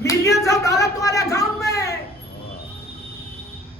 ملینز آف ڈالر تمہارے اکاؤنٹ میں.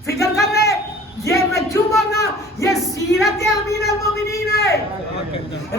فکر کر لے. یہ میں کیوں بولنا, یہ سیرت امیر المومنین ہے.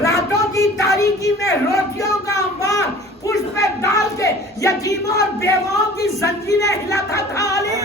راتوں کی تاریکی میں روٹیوں کا انبار پشت پہ ڈال کے یتیموں اور بیواؤں کی زنجیریں ہلاتا تھا علی,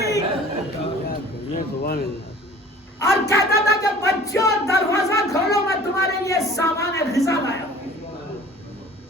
اور کہتا تھا کہ بچوں دروازہ کھولو میں تمہارے لیے سامان غذا لایا ہوں.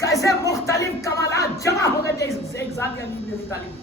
کیسے مختلف کمالات جمع ہو گئے تھے اس ایک ذات علی تعلیم.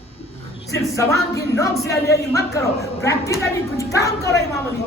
صرف زبان کی نوک سے علی مت کرو, پریکٹیکلی کچھ کام کرو. امام علی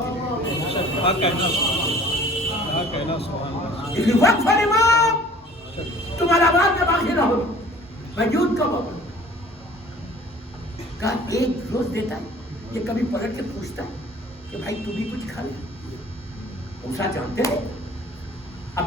if you work for امام تمہارا بات میں باقی رہو. میں یوتھ کا بابا کا ایک روز دیتا ہے, یہ کبھی پلٹ کے پوچھتا ہے کہ بھائی تو بھی کچھ کھا لے. موسیٰ جانتے ہیں. اب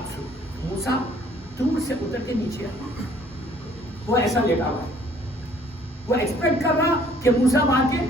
موسیٰ دور سے اتر کے نیچے آیا, وہ ایسا لیٹا ہوا ہے, وہ ایکسپیکٹ کر رہا کہ موسیٰ آ کے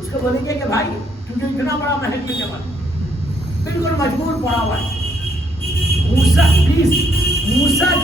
اس کو بولیں گے کہ بھائی تجھے اتنا بڑا محل میں جمع, بالکل مجبور پڑا ہوا ہے. موسیٰ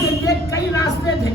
کے لیے کئی راستے تھے.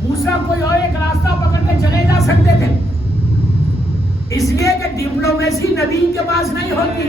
موسیٰ کوئی اور ایک راستہ پکڑ کے چلے جا سکتے تھے, اس لیے کہ ڈپلومیسی نبی کے پاس نہیں ہوتی.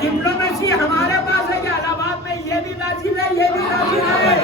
ڈپلومیسی ہمارے پاس ہے کہ الہ آباد میں یہ بھی نازل ہے, یہ بھی نازل ہے.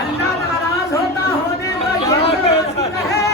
اللہ ناراض ہوتا ہونے کو یہ بھی نازل ہے.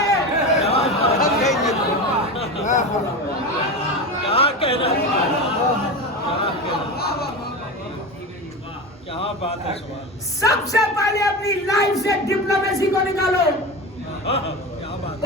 کیا بات ہے. سب سے پہلے اپنی لائف سے ڈپلومیسی کو نکالو.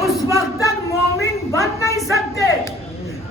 اس وقت تک مومن بن نہیں سکتے.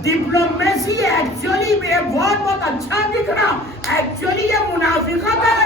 ڈپلومیسی ایکچولی میں بہت اچھا دکھ رہا, ایکچولی یہ منافقت ہے.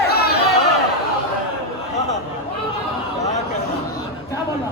کیا بولا؟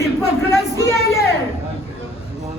ہپوکریسی ہے یہ.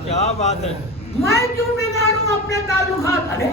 کیا بات ہے. میں کیوں بگاڑوں اپنے تعلقات؟ ارے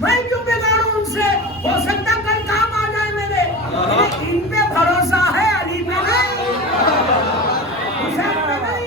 میں کیوں بگاڑوں ان سے؟ ہو سکتا کل کام آ جائے میرے. ان پہ بھروسہ ہے, علی پہ نہیں, حسین پہ نہیں.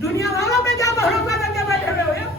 دنیا والوں پہ کیا بھروسہ کر کے بیٹھے ہوئے ہو؟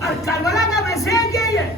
اور کربلا کا میسج یہی ہے.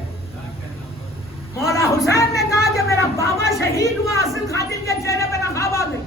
مولا حسین نے کہا کہ میرا بابا شہید ہوا, اصل خاتم کے چہرے پہ نقاب آ گئی.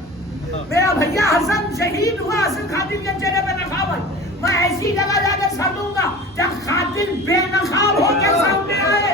میرا بھیا حسن شہید ہوا, اصل خاتم کے چہرے پہ نقاب آئی. میں ایسی جگہ جا کے سر دوں گا جب خاتم بے نقاب ہو کے سامنے آئے.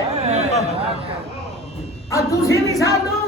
اور دوسری مثال دوں,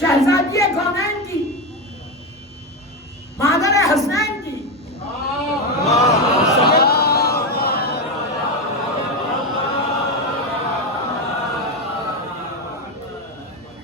شہزادی کونین کی, مادر حسنین کی.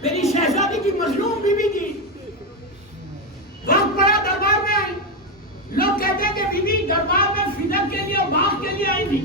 میری شہزادی کی مظلوم بیوی کی وقت بڑا دربار میں آئی. لوگ کہتے ہیں کہ بی بی دربار میں فدق کے لیے, باغ کے لیے آئی تھی.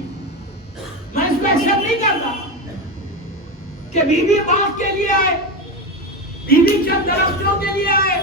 میں اس کو ایکسپٹ نہیں کرتا کہ بی بی باغ کے لیے آئے, بی بی چند درختوں کے لیے آئے,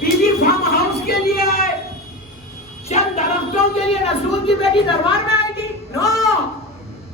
بی بی فارم ہاؤس کے لیے آئے, چند درختوں کے لیے رسول کی بیٹی دربار میں آئے گی. نو,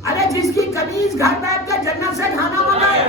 ارے جس کی قمیض گھر بیٹھ کے جنت سے کھانا منگائے,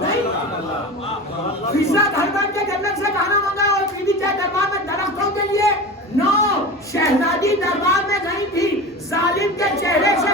نہیں فضا گھر بیٹھ کے جنت سے کھانا منگائے, اور بی بی چاہے دربار میں درختوں کے لیے. نو, شہزادی دربار میں گئی تھی ظالم کے چہرے سے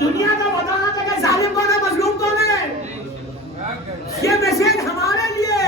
دنیا کا بتانا تھا کہ ظالم کون ہے, مظلوم کون ہے. یہ میسج ہمارے لیے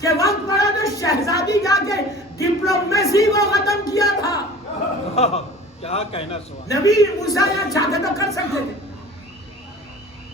کہ وقت پڑا تو شہزادی جا کے ڈپلومیسی کو ختم کیا تھا. کیا کہنا سوال. نبی موسیٰ یہاں چاہتے تو کر سکتے تھے,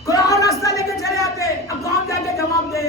کوئی اور راستہ لے کے چلے آتے. اب کون جا کے جواب دے؟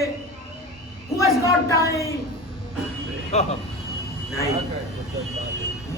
Who has got time? نہیں.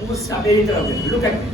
موسیٰ میری طرف ہے. Look at me.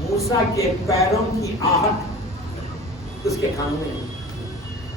موسیٰ کے پیروں کی آہٹ اس کے کانوں میں.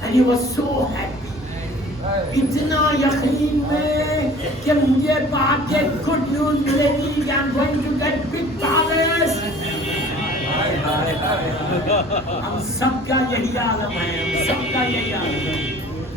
And he was so happy. اتنا یقین میں کہ مجھے بات کے گڈ نیوز ملے گی کہ I'm going to get big powers. ہم سب کا یہی عالم ہے, ہم سب کا یہی عالم ہے.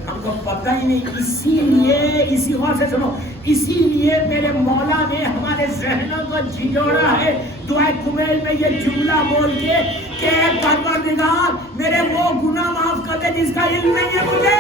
ہم کو پتہ ہی نہیں. اسی لیے اسی غور سے سنو, اسی لیے میرے مولا نے ہمارے ذہنوں کو جھنجھوڑا ہے دعائے کمیل میں یہ جملہ بول کے کہ اے پروردگار میرے وہ گناہ معاف کر دے جس کا علم نہیں ہے مجھے.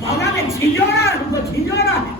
مولا نے جھنجھوڑا, ہم کو جھنجھوڑا ہے.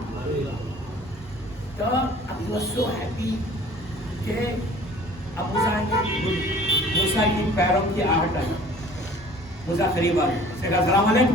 تو اب وہ سو ہیپی کہ اب موسیٰ کی پیروں کی آہٹ آئی. موسیٰ قریب آئے, اس نے کہا السلام علیکم.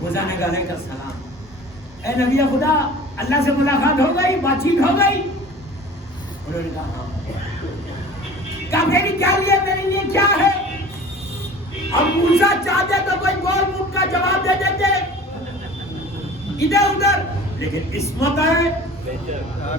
موسیٰ نے کہا علیکم السلام. اے نبی خدا, اللہ سے ملاقات ہو گئی, بات چیت ہو گئی؟ انہوں نے کہا ہاں. کہا میری کیا لیے, میرے لیے کیا ہے؟ اب موسیٰ چاہتے تو کوئی گول مٹ کا جواب دے دیتے ادھر ادھر, لیکن عصمت ہے,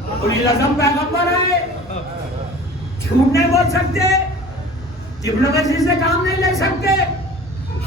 اولی العزم پیغمبر ہے, جھوٹ نہیں بول سکتے, ڈپلومیسی سے کام نہیں لے سکتے,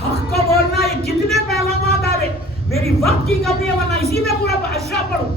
حق کو بولنا. یہ کتنے پیغامات آ رہے, میری وقت کی کمی ہے ورنہ اسی میں پورا اشرا پڑھوں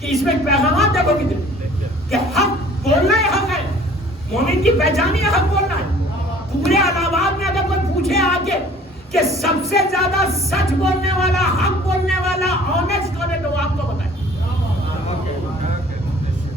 کہ اس میں پیغامات دیکھو کتنے, کہ حق بولنا ہی حق ہے, مومن کی پہچان ہی حق بولنا ہے. پورے علاوات میں اگر کوئی پوچھے آگے کہ سب سے زیادہ سچ بولنے والا, حق بولنے والا, آنیسٹ کون ہے, تو وہ آپ کو بتائیں.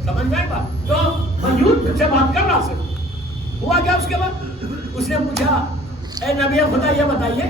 سمجھ گئے بات؟ تو موجود سے بات کر رہا سے ہوا کیا. اس کے بعد اس نے پوچھا اے نبی خدا یہ بتائیے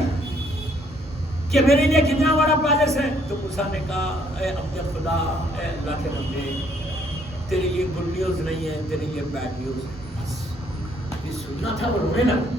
کہ میرے لیے کتنا بڑا پیلس ہے. تو موسیٰ نے کہا اے عبد خدا, اے اللہ کے بندے, تیرے لیے گڈ نیوز نہیں ہے, تیرے لیے بیڈ نیوز ہے. بس یہ سننا تھا, وہ رونے لگا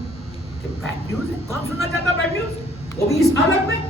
کہ بیڈ نیوز ہے. کون سننا چاہتا بیڈ نیوز, وہ بھی اس حالت میں.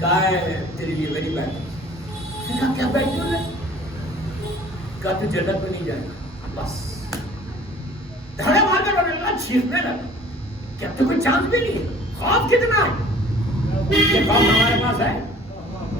کہا ہے تیرے لیے ویری بیڈ نیوز. کہا کیا بیڈ نیوز ہے؟ کہا تو جنت میں نہیں جائے گا. بس دھڑے مار کر رونے لگا, چیخنے لگا کہ اب تو کوئی چانس بھی نہیں ہے. خوف کتنا ہے, یہ خوف ہمارے پاس ہے.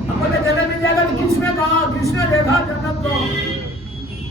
ہم نے جنت مل جائے گا تو کس نے کہا, کس نے دیکھا جنت کو,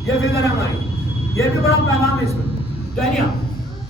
یہ فکر ہماری. یہ بھی بڑا پیغام ہے اس میں. تو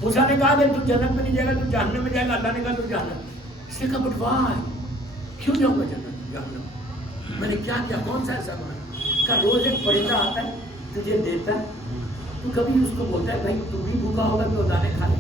موسیٰ نے کہا کہ تم جنت میں نہیں جائے گا, تم جہنم میں جائے گا. اللہ نے کہا تم جہنم. اس نے کہا بٹ وائی, کیوں جاؤں گا جنت جہنم, میں نے کیا کیا, کون سا ایسا بنا. کہ روز ایک پرندہ آتا ہے تجھے دیتا ہے, تو کبھی اس کو بولتا ہے بھائی تم بھی بھوکا ہوگا تو دانے کھا لے,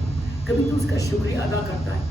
کبھی تو اس کا شکریہ ادا کرتا ہے.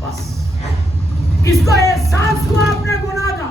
بس اس کو احساس ہوا اپنے گناہ کا.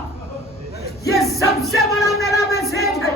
یہ سب سے بڑا میرا میسج ہے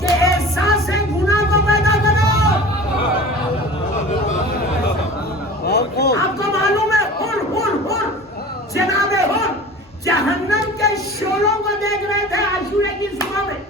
کہ احساس گناہ کو پیدا کرو. آپ کو معلوم ہے ہر جناب ہر جہنم کے شولوں کو دیکھ رہے تھے عاشورے کی صبح میں,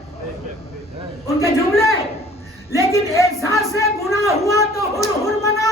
ان کے جملے, لیکن احساس گناہ ہوا تو ہر بنا.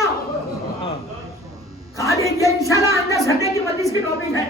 خالی یہ انشاءاللہ اندر سنڈے کی مجلس کی ٹاپک ہے.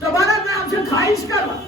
دوبارہ میں آپ سے خواہش کر رہا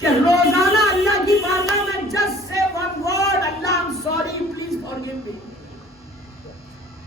کہ روزانہ اللہ کی بارگاہ میں just say one word, Allah I'm sorry, please forgive me.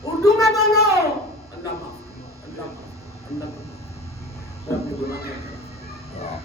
Urdu میں بولو, اللہ معاف کرو, اللہ معاف, اللہ معاف. اپنے گناہ کا اعتراف,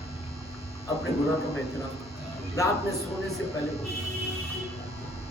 اپنے گناہ کا اعتراف. رات میں سونے سے پہلے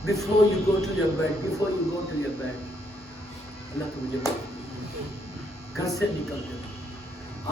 before you go to your bed, اللہ تو مجھے گھر سے نکلتے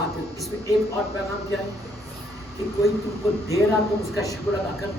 آتے. اس میں ایک اور پیغام کیا ہے کہ کوئی تم کو دے رہا تم اس کا شکر ادا کر.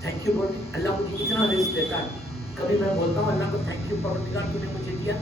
تھینک یو بول, اللہ مجھے اتنا رزق دیتا ہے. کبھی میں بولتا ہوں اللہ کو تھینک یو پروردگار تو نے مجھے دیا,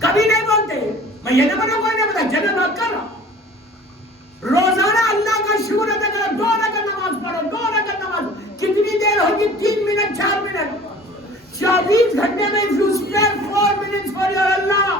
کبھی نہیں بولتے. میں یہ نہ بنا, کوئی نہیں بتا, جنرل بات کر رہا. روزانہ اللہ کا شکر ادا کرو. 2 رکعت نماز پڑھو, 2 رکعت نماز. کتنی دیر ہوگی, 3 منٹ, 4 منٹ. 24 گھنٹے میں if you spare 4 minutes for your Allah,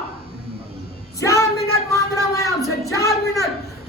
4 minute مانگ رہا ہوں میں آپ سے, 4 منٹ.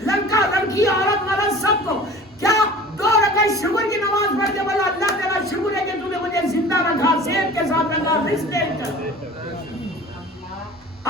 لڑکا لڑکی عورت مرد سب کو کیا 2 رکعت شکر کی نماز پڑھ کے بولا اللہ تیرا شکر ہے کہ تو نے مجھے زندہ رکھا, صحت کے ساتھ رکھا, رزق دے کر.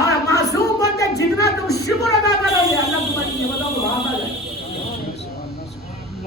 اور معصوم بندے جتنا تم شکر ادا کرو گے اللہ تمہاری نعمتوں کو بڑھاتا جائے.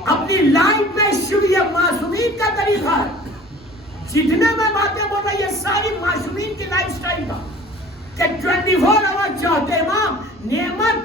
اپنی لائف میں شکر معصومین کا طریقہ ہے. جتنے میں باتیں بول رہا یہ ساری معصومین کی لائف سٹائل کا کہ 24 آور چاہتے امام. نعمت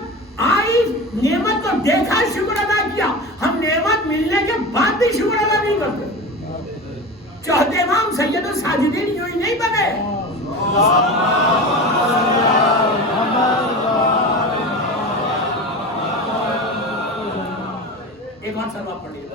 آئی, نعمت کو دیکھا شکر ادا کیا. ہم نعمت ملنے کے بعد بھی شکر ادا نہیں کرتے. چوتھے امام سید الساجدین یوں ہی نہیں بنے. ایک اور سلوات پڑھ لیجیے.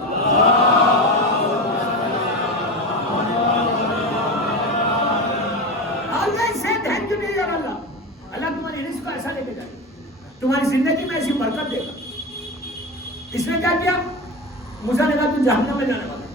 Always say thank you to your Allah. اللہ تمہاری رزق کو ایسا لے کے جائے, تمہاری زندگی میں ایسی برکت دے گا. اس نے کیا کیا؟ موسیٰ نے کہا تو جہنم میں جانے والا.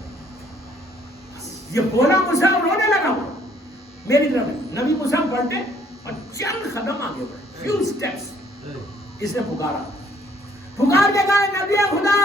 یہ بولا موسیٰ رونے لگا. میری طرف نبی موسیٰ پلٹے اور چند قدم آگے بڑھے, few steps. اس نے پکارا, پکار کے کہا نبی خدا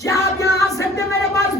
کیا آپ یہاں آ سکتے میرے پاس؟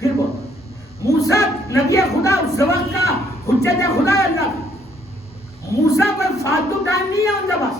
پھر بول موسیٰ نبی خدا اس وقت کا حجت خدا ہے اللہ کی. موسیٰ کوئی فالتو ٹائم نہیں ہے ان کے پاس.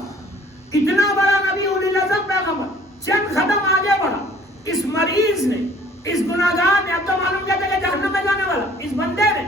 اتنا بڑا نبی اولی العزم پیغمبر چند قدم آگے بڑھا. اس مریض نے, اس گناہگار نے, اب تو معلوم کہتے کہ جہنم میں جانے والا, اس بندے نے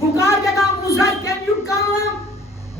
پکار کے کہا موسیٰ کین یو کم,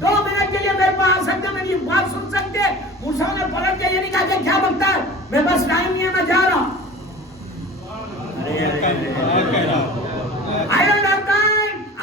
2 منٹ کے لیے میرے پاس آ سکتے, میری بات سن سکتے؟ موسیٰ نے پلٹ کے یہ نہیں کہا کہ کیا بکتا ہے, میں بس ٹائم نہیں ہے, میں جا رہا.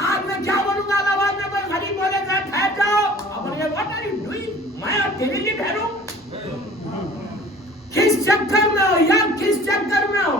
آج میں کیا بولوں گا؟ آواز میں کوئی غریب بولے گا ٹھہر جاؤ. What are you doing? میں اور تیرے لیے ٹھہروں؟ کس چکر میں ہو یار, کس چکر میں ہو؟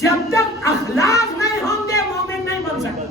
جب تک اخلاق نہیں ہوں گے مومن نہیں بن سکتے.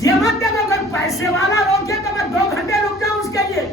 یہ مت دیکھو اگر پیسے والا روکے تو میں 2 گھنٹے رک جاؤں اس کے لیے.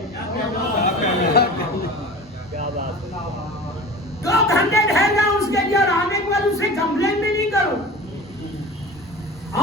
2 گھنٹے ٹھہر جاؤں اس کے لیے, اور آنے کے بعد اسے کمپلین بھی نہیں کروں.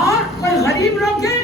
اور کوئی غریب روکے,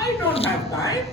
I don't have time.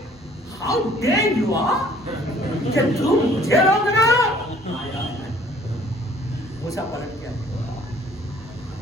How dare you are کہ تم مجھے روک رہا ہو. موسیٰ پلٹ گیا.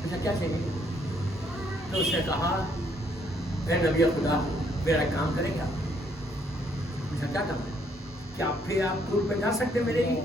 اچھا کیا چاہیے؟ تو اس نے کہا اے نبی خدا میرا کام کرے گا. موسیٰ کیا کام ہے؟ کیا پھر آپ ٹور پہ جا سکتے میرے لیے؟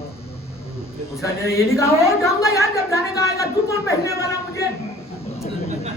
موسیٰ نے یہ نہیں کہا ہو جاؤں گا یار, جب جانے کا آئے گا تو کون پہننے والا مجھے.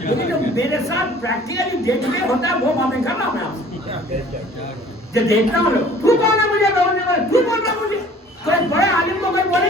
لیکن جو میرے ساتھ پریکٹیکلی دیکھنے ہوتا ہے وہ باتیں کر رہا ہوں میں آپ سے. جو دیکھتا ہوں تو کون ہے مجھے بولنے والا, تو بول رہا مجھے. کوئی بڑے عالم کو کوئی بولے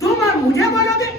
تم اور مجھے بولو گے؟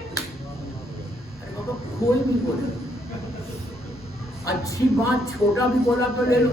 ارے بابا کوئی بھی بولے, اچھی بات چھوٹا بھی بولا تو لے لو.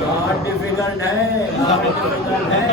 بہت ڈیفیکلٹ ہے, بہت ڈیفیکلٹ ہے.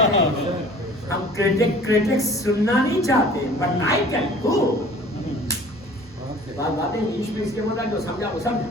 ہم کریٹک سننا نہیں چاہتے, بٹ آئی کین ڈو. باتیں انگلش میں اس کے مطلب جو سمجھا وہ سمجھا.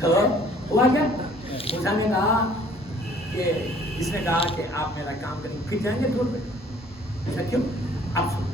تو ہوا کیا؟ موسیٰ نے کہا کہ اس نے کہا کہ آپ میرا کام کریں, پھر جائیں گے ٹور پہ. ایسا کیوں؟ اب سن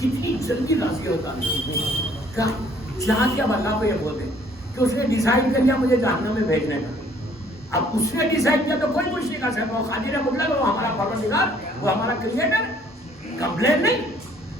کتنی جلدی راضی ہوتا ہے. جہاں کہ اب اللہ کو یہ بولتے کہ اس نے ڈیسائیڈ کر لیا مجھے جہنم میں بھیجنے کا. اب اس نے ڈیسائیڈ کیا تو کوئی کچھ نہیں کر سکتا. وہ قادر مطلق, وہ ہمارا پروردگار, وہ ہمارا کریٹر. کمپلین نہیں.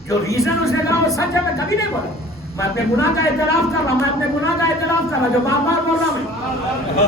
جو ریزن اس نے کہا وہ سچ ہے, میں کبھی نہیں بولا. میں اپنے گناہ کا اعتراف کر رہا, میں اپنے گناہ کا اعتراف کر رہا, جو بار بار بول رہا میں.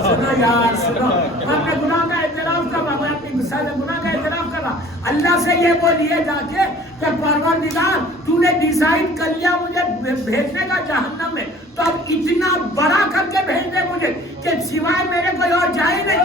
سنو یار سنو, میں اپنے گناہ کا اعتراف کر رہا, میں اپنی گناہ کا اعتراف کر رہا. اللہ سے یہ بولیے جا کے کہ پروردگار تو نے ڈیسائیڈ کر لیا مجھے بھیجنے کا جہنم میں, تو اب اتنا بڑا کر کے بھیج دے مجھے کہ سوائے میرے کوئی اور جائے نہیں,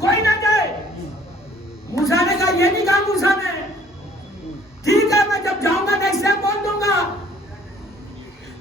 کوئی نہ جائے. موسیٰ نے کہا یہ نہیں کہا موسیٰ نے, ٹھیک ہے میں جب جاؤں گا نیکسٹ ٹائم بول دوں گا.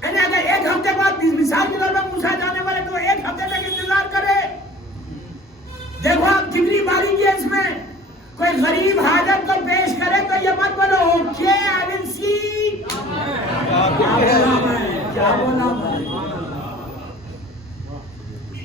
اگر 1 ہفتے بعد مثال کے طور پر موسیٰ جانے والے تو 1 ہفتے تک انتظار کرے. دیکھو آپ کتنی باریکی ہے اس میں. کوئی غریب حاجت کو پیش کرے تو یہ مت بولو اوکے آئی ول سی. کیا بولا میں,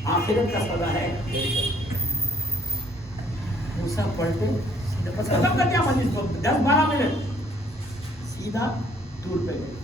آخرت کا سزا ہے. موسیٰ پلٹے ختم کر دیا مجلس کو 10-12 منٹ, سیدھا دور پہ گئے.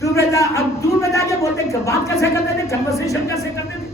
دور پہ جا, اب دور پہ جا کے بولتے کہ بات کیسے کرتے تھے, کنورسیشن کیسے کرتے تھے,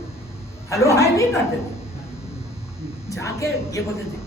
ہلو ہائی نہیں کرتے تھے. جا کے یہ بولتے تھے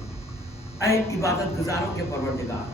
اے عبادت گزاروں کے پروردگار.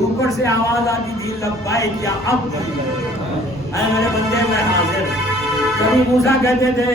اوپر سے آواز آتی تھی لبیک یا عبد, اے میرے بندے میں حاضر. کبھی موسیٰ کہتے تھے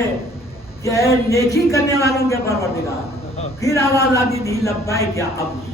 کہ اے نیکی کرنے والوں کے پروردگار, پھر آواز آتی تھی لبیک یا عبد.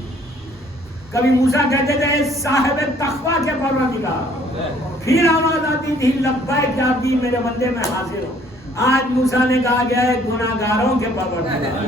کبھی موسیٰ کہتے تھے صاحب تقویٰ کے پروردگار، پھر آواز آتی تھی لبیک یا عبدی، میرے بندے میں حاضر ہوں۔ آج موسیٰ نے کہا گیا ہے گناہگاروں کے پروردگار،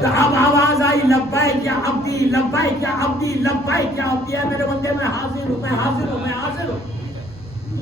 تو اب آواز آئی لبیک یا عبدی، لبیک یا عبدی، لبیک یا عبدی، میرے بندے میں حاضر ہوں، میں حاضر ہوں، میں حاضر ہوں۔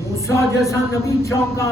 موسیٰ جیسا نبی چونکا،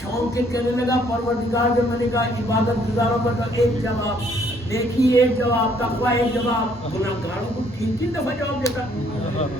چونک کے کہنے لگا پروردگار، جب میں نے کہا عبادت گزاروں پر تو ایک جواب، نیکی ایک جواب، تقوی ایک جواب، گناہگاروں کو 3 دفعہ جواب دیتا۔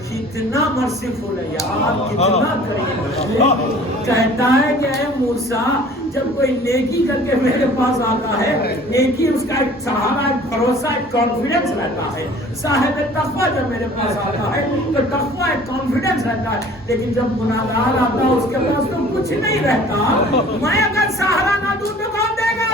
کتنا مرسیفل ہے یار، کتنا کریم، کہتا ہے کہ اے موسیٰ جب کوئی نیکی کر کے میرے پاس آتا ہے، نیکی اس کا ایک سہارا، ایک بھروسہ، ایک کانفیڈنس رہتا ہے۔ صاحب تقوی جب میرے پاس آتا ہے تو تقوی ایک کانفیڈنس رہتا ہے، لیکن جب گناہگار آتا ہے اس کے پاس تو کچھ نہیں رہتا۔ میں اگر سہارا نہ دوں تو کون دے گا؟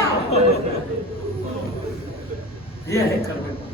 یہ ہے کرنے کو۔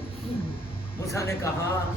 موسیٰ نے کہا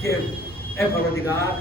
کہ اے پروردگار،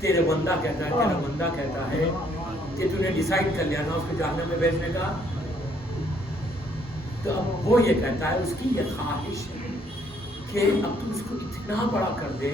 تیرے بندہ کہتا ہے، تیرا بندہ کہتا ہے کہ تو نے ڈیسائیڈ کر لیا نا اس کو جہنم میں بھیجنے کا، تو اب وہ یہ کہتا ہے، اس کی یہ خواہش ہے کہ اب تو اس کو اتنا بڑا کر دے،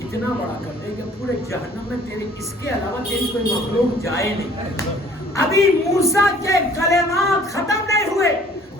اتنا بڑا کر دے کہ پورے جہنم میں تیرے اس کے علاوہ تیری کوئی مخلوق جائے نہیں۔ ابھی موسیٰ کے کلمات ختم نہیں ہوئے،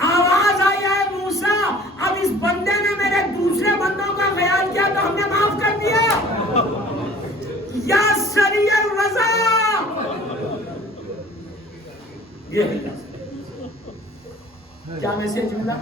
آواز آئی ہے موسیٰ اب اس بندے نے میرے دوسرے بندوں کا خیال کیا تو ہم نے معاف کر دیا۔ یا سریع الرضا، یہ ہے کیا میسج ملا؟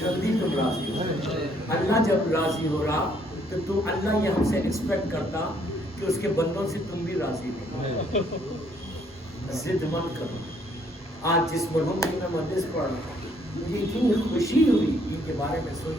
جلدی تم راضی ہو۔ اللہ جب راضی ہو رہا تو اللہ یہ ہم سے ایکسپیکٹ کرتا کہ اس کے بندوں سے تم بھی راضی ہو۔ ضد مت کرو۔ آج جس مرحوم کی میں مجلس پڑھ رہا ہوں، مجھے اتنی خوشی ہوئی ان کے بارے میں سن،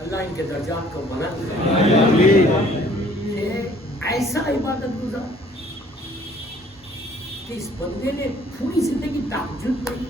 اللہ ان کے درجات کو بلند کرے۔ ایسا عبادت گزار کہ اس بندے نے پوری زندگی تہجد پڑھی،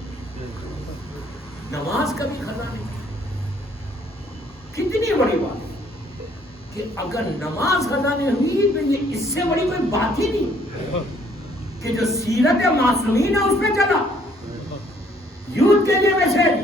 نماز کا بھی قضا نہیں۔ کتنی بڑی بات ہے کہ اگر نماز قضا نہیں ہوئی تو یہ اس سے بڑی کوئی بات ہی نہیں کہ جو سیرت معصومین ہے اس پہ چلا، یوتھ کے لیے میسج،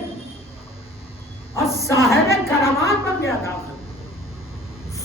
اور صاحب کرامات بن گیا تھا۔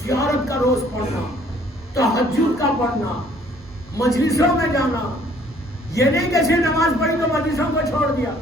زیارت کا روز پڑھنا، تہجد کا پڑھنا، مجلسوں میں جانا، یہ نہیں کہ صرف نماز پڑھی تو مجلسوں کو چھوڑ دیا،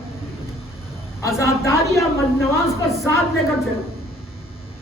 آزاداری اور نماز کو ساتھ لے کر چلو،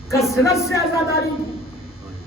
کثرت سے آزاداری کی۔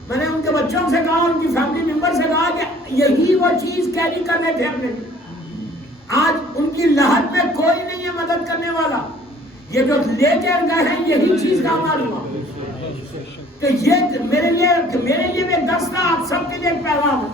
میں نے ان کے بچوں سے کہا، ان کی فیملی ممبر سے کہا کہ یہی وہ چیز کیری کرنے تھے اپنے لیے۔ آج ان کی لہر میں کوئی نہیں ہے مدد کرنے والا، یہ جو لے کر گئے ہیں یہی چیز کا معلوم ہے کہ یہ میرے لیے بھی درس تھا، آپ سب کے لیے ایک پیغام ہے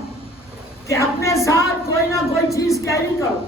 کہ اپنے ساتھ کوئی نہ کوئی چیز کیری کرو۔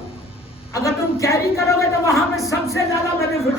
اگر تم کیری کرو گے تو وہاں پہ سب سے زیادہ بینیفٹ۔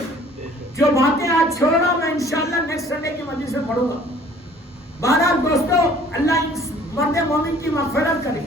جو باتیں آج چھوڑ رہا ہوں میں انشاءاللہ نیکسٹ سنڈے کی مجلس میں پڑھوں گا۔ بہرحال دوستو، اللہ اس مرد مومن کی مغفرت کرے،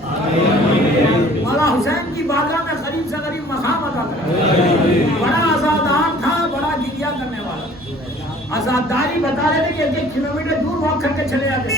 مولا حسین کی بارگاہ میں قریب سے قریب مقام عطا کرے۔ بڑا آزادار تھا، بڑا گریا کرنے والا۔ آزاداری بتا رہے تھے کہ 1 کلومیٹر دور واک کر کے چلے جاتے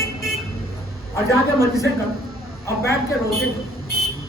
اور جا کے مجلسیں کرتے اور بیٹھ کے روتے تھے۔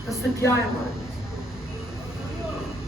اس سے کیا ہے ہمارے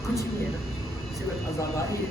کچھ نہیں ہے نا، صرف آزاداری ہے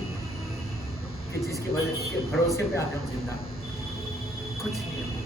کہ جس کی وجہ کے بھروسے پہ آج ہم زندہ، کچھ نہیں ہے۔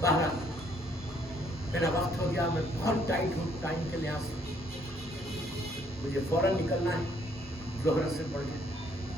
بہرحال میرا وقت ہو گیا، میں بہت ٹائٹ ہوں ٹائم کے لحاظ سے، مجھے فوراً نکلنا ہے ظہر سے پڑھ کے۔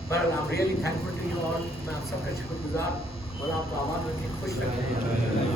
بہرحال I'm really thankful to you all، میں آپ سب کا شکر گزار، اور آپ کو آواز رکھے خوش رکھے۔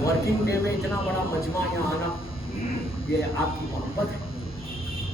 ورکنگ ڈے میں اتنا بڑا مجمع یہاں آنا، یہ آپ کی محبت ہے،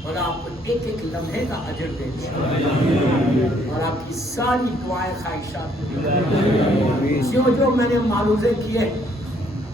اور آپ کو ایک ایک لمحے کا اجر دے، اور آپ کی ساری دعائیں خواہشات جو میں نے معروضے کیے،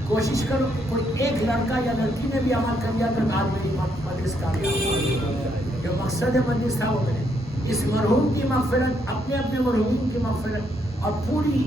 کوشش کرو کہ کوئی ایک لڑکا یا لڑکی نے بھی عمل کر لیا تو آج میری مجلس کامیاب۔ جو مقصد مجلس تھا وہ میں نے اس مرحوم کی مغفرت، اپنے اپنے مرحومین کی مغفرت، اور پوری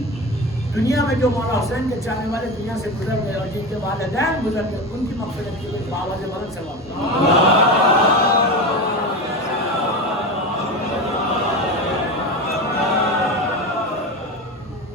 دنیا میں جو مولا حسین کے چاہنے والے دنیا سے گزر گئے اور جن کے والدین گزر گئے، ان کی مغفرت کے لیے آواز بلند سے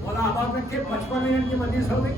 مولا آباد میں 55 منٹ کی مجلس ہو گئی۔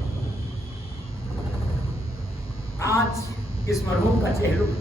آج اس مرحوم کا چہلم،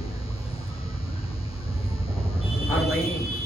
اور وہیں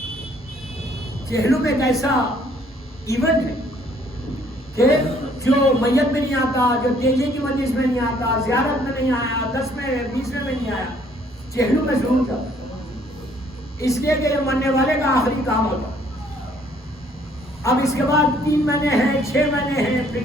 چہلم ایک ایسا ایونٹ ہے کہ جو میت میں نہیں آتا، جو تیجے کی مجلس میں نہیں آتا، زیارت میں نہیں آیا، 10 میں 20 میں نہیں آیا، چہلوں میں ضرور جاتا، اس لیے کہ یہ مرنے والے کا آخری کام ہوتا۔ اب اس کے بعد 3 مہینے ہیں، 6 مہینے ہیں، پھر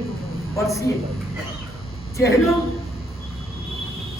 برسی ہے، چہلوں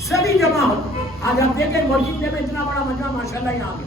سبھی جمع ہوتے۔ آج آپ دیکھیں مسجد میں اتنا بڑا مجمع ماشاءاللہ یہاں پہ،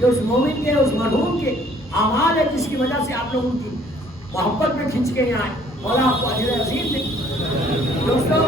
یہ اس مومن کے، اس مرحوم کے اعمال ہے جس کی وجہ سے آپ لوگوں کی محبت میں کھنچ کے یہاں آئے۔ مولا آپ کو اجر عظیم دے۔ دوستو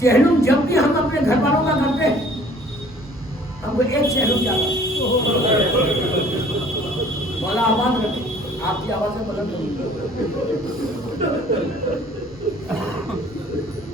چہلم جب بھی ہم اپنے گھر والوں کا کرتے ہیں، ہم کو ایک چہلم جاتا، مولا آباد رکھے، آپ کی آوازیں بلند ہوگی،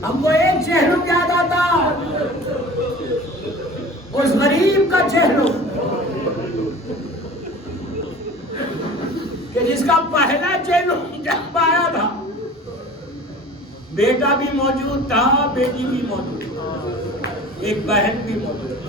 ہم کو ایک چہلم یاد آتا، اس غریب کا چہلم کہ جس کا پہلا چہلم جب آیا تھا، بیٹا بھی موجود تھا، بیٹی بھی موجود تھی، ایک بہن بھی موجود تھی،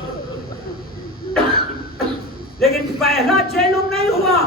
لیکن پہلا چہلم نہیں ہوا،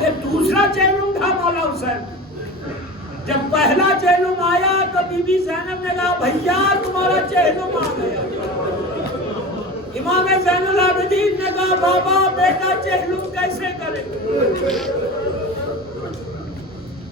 یہ دوسرا چہلم تھا مولا حسین۔ جب پہلا چہلم آیا تو بی بی زینب نے کہا بھیا تمہارا چہلم آ گیا۔ امام زین العابدین نے کہا بابا بیٹا چہلم کیسے کرے؟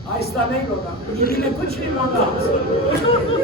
آہستہ نہیں ہوگا، بیوی نے کچھ نہیں مانگا،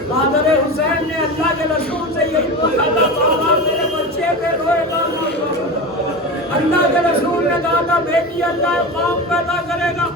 مادر حسین نے اللہ کے رسول سے یہی پوچھا تھا بابا میرے بچے پہ روئے گا؟ اللہ کے رسول نے کہا تھا بیٹی اللہ قوم پیدا کرے گا۔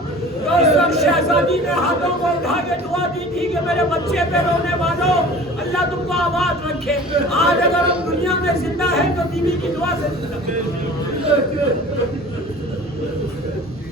تو اس وقت شہزادی نے ہاتھوں کو اٹھا کے دعا دی تھی کہ میرے بچے پہ رونے والوں اللہ تم کو آباد رکھے۔ آج اگر ہم دنیا میں زندہ ہیں تو بیوی کی دعا سے زندہ۔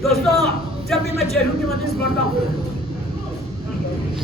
دوستو جب بھی میں چہلم کی مجلس پڑھتا ہوں،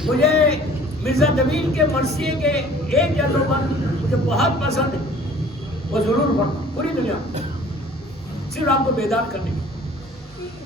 مجھے مرزا جمیل کے مرثیے کے ایک جلوہ پر مجھے بہت پسند ہے، وہ ضرور پڑھتا ہوں پوری دنیا میں، صرف آپ کو بیدار کرنے کی۔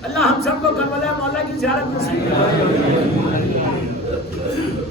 اللہ ہم سب کو کربلا مولا کی زیارت نصیب کرے۔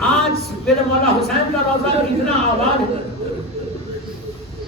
آج میرے مولا حسین کا روزہ کتنا آباد ہے،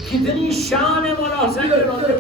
کتنی شان ہے مولا حسین کے روزے،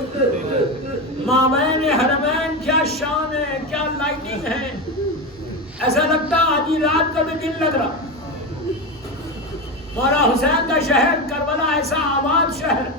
مابین حرمین کیا شان ہے، کیا لائٹنگ ہے، ایسا لگتا آدھی رات کا بھی دن لگ رہا۔ مولا حسین کا شہر کربلا ایسا آباد شہر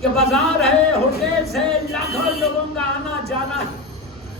کہ بازار ہے، ہوٹلز ہے، لاکھوں لوگوں کا آنا جانا ہے،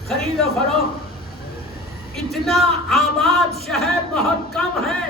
خرید و فروخت، اتنا آباد شہر بہت کم ہے،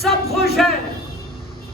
سب خوش ہیں،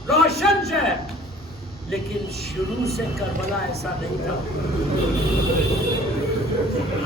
روشن شہر، لیکن شروع سے کربلا ایسا نہیں تھا۔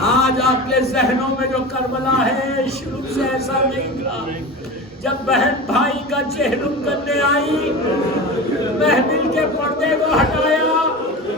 آج آپ کے ذہنوں میں جو کربلا ہے شروع سے ایسا نہیں تھا۔ جب بہن بھائی کا چہلم کرنے آئی، محفل کے پردے کو ہٹایا،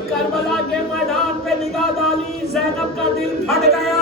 کربلا کے میدان پہ نگاہ ڈالی، زینب کا دل پھٹ گیا،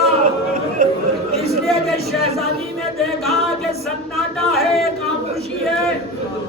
اس لیے کہ شہزادی نے دیکھا کہ سناٹا ہے، خاموشی ہے،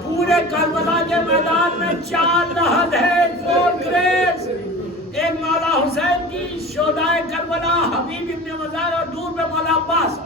پورے کربلا کے میدان میں 4 رہد ہے، 4 گریز، ایک مولا حسین کی شہدائے کربلا حبیب ابن مزار اور دور پہ مولا عباس،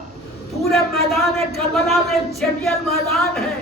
پورے میدان کربلا میں چٹیل میدان ہے،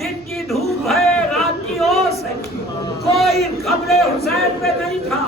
دن کی دھوپ ہے، رات کی اوس ہے، کوئی قبر حسین پہ نہیں تھا،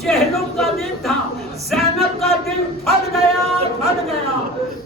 چہلم کا دن تھا، زینب کا دل پھٹ گیا،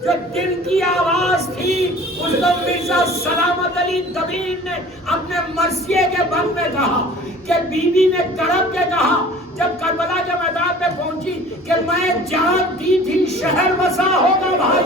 جو دل کی آواز تھی اس کو مرزا سلامت علی دبیر نے اپنے مرثیے کے بند میں کہا کہ بی بی نے تڑپ کے کہا جب کربلا کے میدان پہ پہنچی کہ میں جانتی تھی شہر بسا ہوگا بھائی۔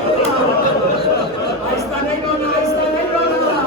آہستہ نہیں رونا، آہستہ نہیں رونا،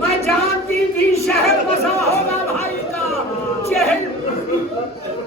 میں جانتی تھی شہر بسا ہوگا بھائی کا، چہل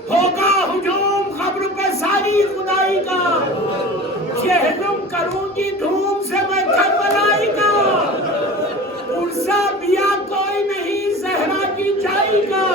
ہوگا ہجوم خبر پہ ساری خدائی کا، چہلم کروں گی دھوم سے میں کربلائی کا، عرصہ بیا کوئی نہیں زہرا کی جائی کا۔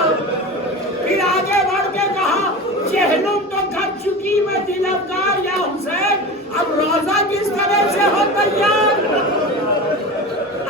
پھر آگے بڑھ کے کہا چہلم تو کر چکی میں دل افگار یا حسین، اب روزہ کس طرح سے ہو تیار؟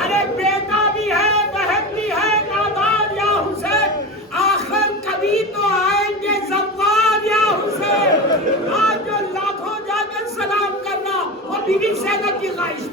ارے بیٹا بھی ہے، بہن بھی ہے، نادان یا حسین، آخر کبھی تو آئیں گے زوال یا حسین۔ آج جو لاکھوں جا کے سلام کرنا وہ بی بی زینب کی خواہش،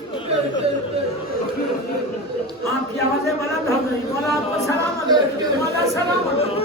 آپ کی آوازیں بلند ہو گئی، مولا آپ کو سلامت ہو، مولا سلامت ہو۔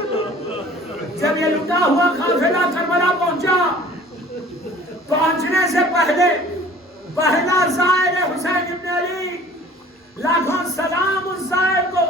جب یہ لٹا ہوا قافلہ کربلا پہنچا، پہنچنے سے پہلے پہلا زائر حسین ابن علی، لاکھوں سلام اس زائر کو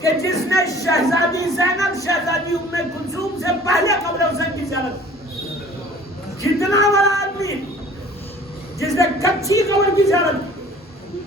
کہ جس نے شہزادی زینب شہزادی ام کلثوم سے پہلے قبر حسین کی زیارت کی۔ جتنا بڑا آدمی جس نے کچی قبر کی زیارت کی،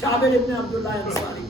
شابر ابن عبداللہ انصاری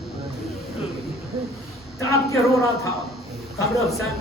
کانپ کے رو رہا تھا قبر حسین۔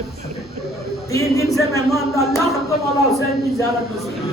3 دن سے مہمان تھا، اللہ ہم کو مولا حسین کی زیارت نصیب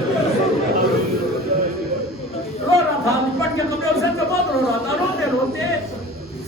رو رہا تھا، لپٹ کے قبر حسین سے بہت رو رہا تھا، روتے روتے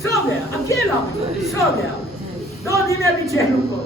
سو گیا، اکیلا سو گیا۔ 2 دن ابھی چہلوں کو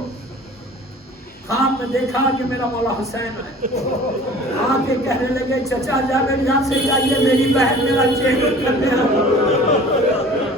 خواب میں دیکھا کہ میرا مولا حسین ہے، آ کے کہنے لگے چچا جابر یہاں سے جائیے، میری بہن میرا چہلوں کرنے آ۔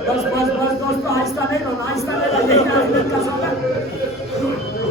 بس بس بس دوستو، آہستہ نہیں رونا، آہستہ نہیں رونا، یہی آخرت کا سوال۔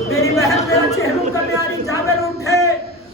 میری بہن میرا چہلوں کرنے آ رہی۔ جابر اٹھے،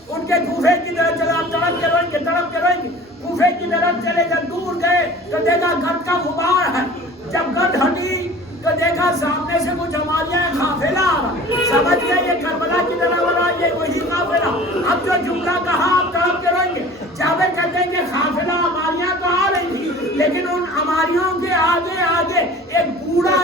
ان کے کوفے کی طرف چلا، تڑپ کے روئیں گے، تڑپ کے روئیں گے۔ کوفے کی طرف چلے، جب دور گئے تو دیکھا گرد کا غبار ہے۔ جب گرد ہٹی تو دیکھا سامنے سے کچھ ہماریاں قافلہ آ رہا، سمجھ گئے یہ کربلا کی طرف آ رہا، یہ وہی قافلہ۔ اب جو جملہ کہا آپ تڑپ کے روئیں گے۔ جابر کہتے ہیں کہ قافلہ ہماریاں تو آ رہی تھی، لیکن ان ہماریوں کے آگے آگے ایک بوڑھا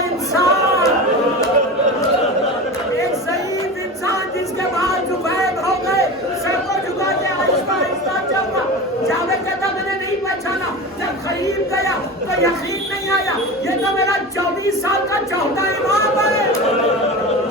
انسان، ایک ضعیف انسان جس کے بعد زبید ہو گئے، سر کو جھکا کے آہستہ آہستہ چل رہا۔ جابر کہتا میں نے نہیں پہچانا، جب قریب گیا تو یقین نہیں آیا، یہ تو میرا 24 سال کا چوتھا امام ہے۔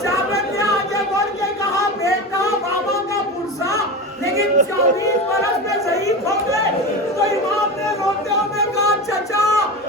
جابر نے آگے بڑھ کے کہا بیٹا بابا کا پرسا، لیکن 24 برس میں ضعیف ہو گئے۔ تو امام نے روتے ہوئے کہا چچا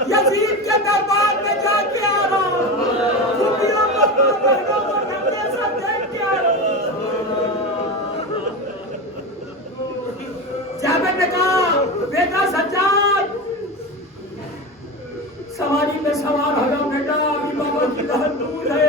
یزید کے دربار میں جا کے آ رہا ہوں، خوبیوں کو بہنوں کو ڈھکے سب دیکھ کے آ رہا ہوں۔ جابر نے کہا بیٹا سجاد سواری میں سوار ہو جاؤ بیٹا، ابھی بابا کی لہر دور ہے۔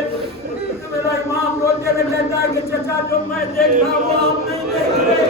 تو میرا امام روتے ہوئے کہتا ہے کہ چچا جو میں دیکھ رہا وہ آپ نہیں دیکھ رہے،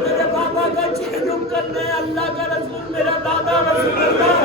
میرے بابا کا چہلم کرنے اللہ کا رسول، میرا دادا رسول اللہ،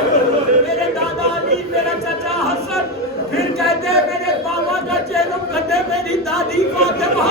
میرے دادا علی، میرا چچا حسن، پھر کہتے ہیں میرے بابا کا چہلم کرنے میری دادی فاطمہ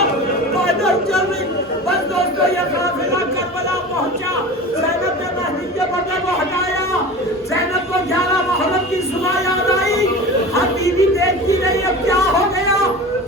پیدل چل رہی۔ بس دوستو یہ قافلہ کربلا پہنچا، زینب نے مہدی کے پردے کو ہٹایا، زینب کو 11 محرم کی صبح یاد آئی، ہر بیوی دیکھتی رہی اب کیا ہو گیا۔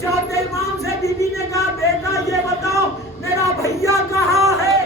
چوتھے امام سے بیوی نے کہا بیٹا یہ بتاؤ میرا بھیا کہاں ہے؟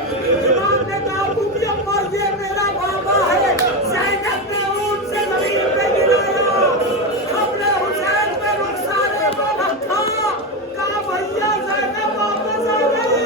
امام نے کہا بوبی اما یہ میرا بابا ہے۔ زینب نے اونٹ سے زمین پہ گرایا، قبر حسین پہ رخسارے کو رکھا، کہا بھیا زینب واپس آ گئی،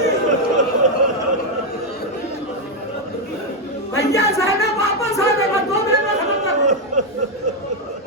بھیا زینب واپس آ گئی۔ 2 منٹ میں ختم کر،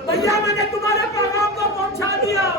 بھیا میں نے تمہارے پیغام کو پہنچا دیا۔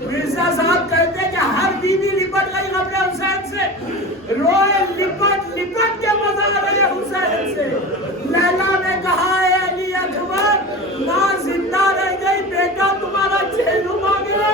مرزا صاحب کہتے ہیں کہ ہر بیوی لپٹ گئی قبر حسین سے، روئے لپٹ لپٹ کے مزہ رہے حسین سے۔ لیلا نے کہا اے علی اکبر ماں زندہ رہ گئی، بیٹا تمہارا چہلم آ گیا۔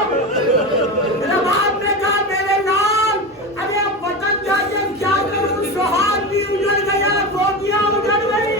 میرا باپ نے کہا میرے لال ارے اب وطن جا کے کیا کروں، سہاگ بھی اجڑ گیا، گودیاں اجڑ گئی۔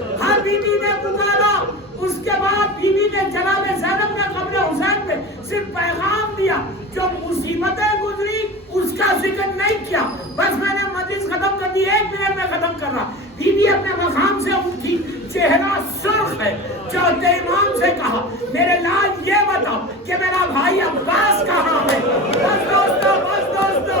ہر بیوی نے پکارا، اس کے بعد بیوی نے جناب زینب نے قبر حسین پہ صرف پیغام دیا، جو مصیبتیں گزری اس کا ذکر نہیں کیا۔ بس میں نے مجلس ختم کر دی، 1 منٹ میں ختم کر رہا۔ بیوی اپنے مقام سے اٹھی، چہرہ سرخ ہے، چوتھے امام سے کہا میرے لال یہ بتاؤ کہ میرا بھائی عباس کہاں ہے؟ بس دوستو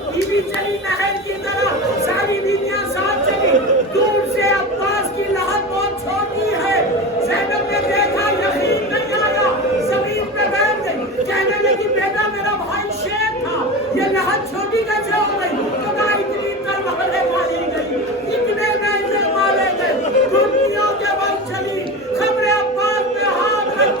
بیوی چلی نہر کی طرح، ساری بیویاں ساتھ چلی، دور سے عباس کی لہر بہت چھوٹی ہے۔ زینب نے دیکھا یقین نہیں آیا، زمین پہ بیٹھ گئی، کہنے لگی بیٹا میرا بھائی شیر تھا، یہ لہر چھوٹی کیسے ہو گئی؟ تو کہا اتنی تربتیں ماری گئی، اتنے نیزے مارے گئے، دنیا کے بل چلی۔ قبر عباس پہ ہاتھ رکھ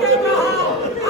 کے کہا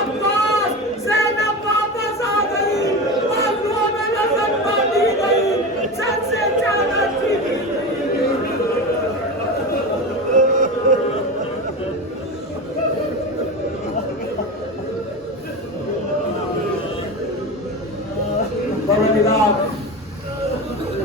عباس زینب واپس آ گئی، بازوؤں میں نظر باندھی گئی، سر سے چادر چھینی گئی۔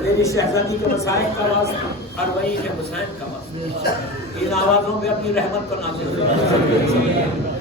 میری شہزادی کے مسائل کا واسطہ، اربعین حسین کا واسطہ، ان آوازوں پہ اپنی رحمت کو نازل کرنا۔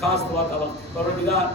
خاص دعا کا وقت، پروردگار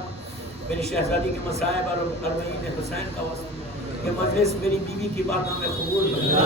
میری شہزادی کے مسائب اور اربعین حسین کا واسطہ یہ مجلس میری بیوی کی باتوں میں قبول بنا،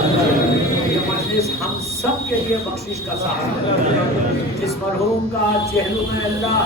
یہ مجلس ہم سب کے لیے بخشش کا سہارا، جس مرحوم کا چہلوں میں اللہ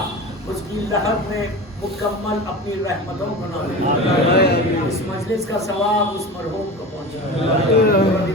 اس کی لہر میں مکمل اپنی رحمتوں کو نازل، اس مجلس کا ثواب اس مرحوم کو پہنچے۔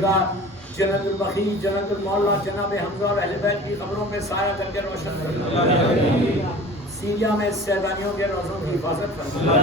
جنت البخی جنت المولا جناب حمزہ اور اہل بیت کی قبروں میں سایہ کر کے روشن فرما، سیریا میں سیدانیوں کے روزوں کی حفاظت فرما،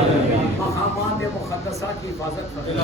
مقامات مقدسہ کی حفاظت فرما،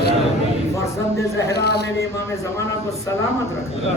فرزند زہرا میرے امام زمانہ کو سلامت رکھا،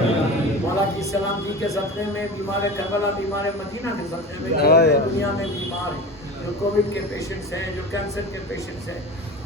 مولا کی سلامتی کے صدقے میں بیمار کربلا بیمار مدینہ کے صدقے میں جو دنیا میں بیمار ہیں، جو کووڈ کے پیشنٹس ہیں، جو کینسر کے پیشنٹس ہیں،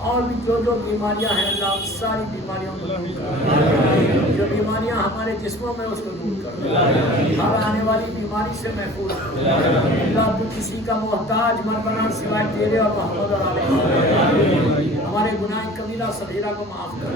اور بھی جو بیماریاں ہیں اللہ ان ساری بیماریوں کو دور کر، جو بیماریاں ہمارے جسموں میں اس کو دور کر، ہر آنے والی بیماری سے محفوظ کر اللہ۔ تو کسی کا محتاج مر بنا سوائے تیرے اور محمد اور علیہ، ہمارے گناہ کبیرہ صغیرہ کو معاف کر،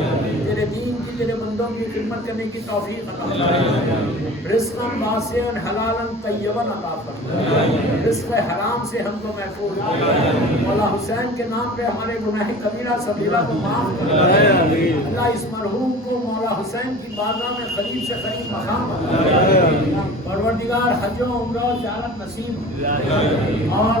تیرے دین کی تیرے بندوں کی خدمت کرنے کی توفیق عطا کر، رزقاً واسعاً حلالاً طیباً عطا کر، رزق حرام سے ہم کو محفوظ کر، مولا حسین کے نام پہ ہمارے گناہ کبیرہ صغیرہ کو معاف کر، اللہ اس مرحوم کو مولا حسین کی بارگاہ میں قریب سے قریب مقام بنا، پروردگار حج و عمرہ و زیارت نصیب اور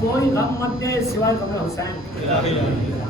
کوئی غم مت دے سوائے غم حسین،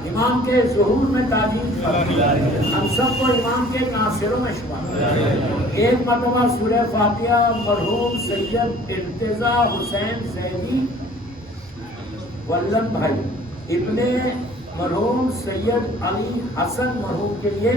امام کے ظہور میں تعظیم فرما، ہم سب کو امام کے ناصروں میں شمار، ایک مرتبہ سورہ فاتحہ مرحوم سید ارتضیٰ حسین زیدی ولن بھائی ابن مرحوم سید علی حسن مرحوم کے لیے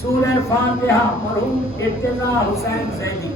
سورہ فاتحہ مرحوم ارتضیٰ حسین زیدی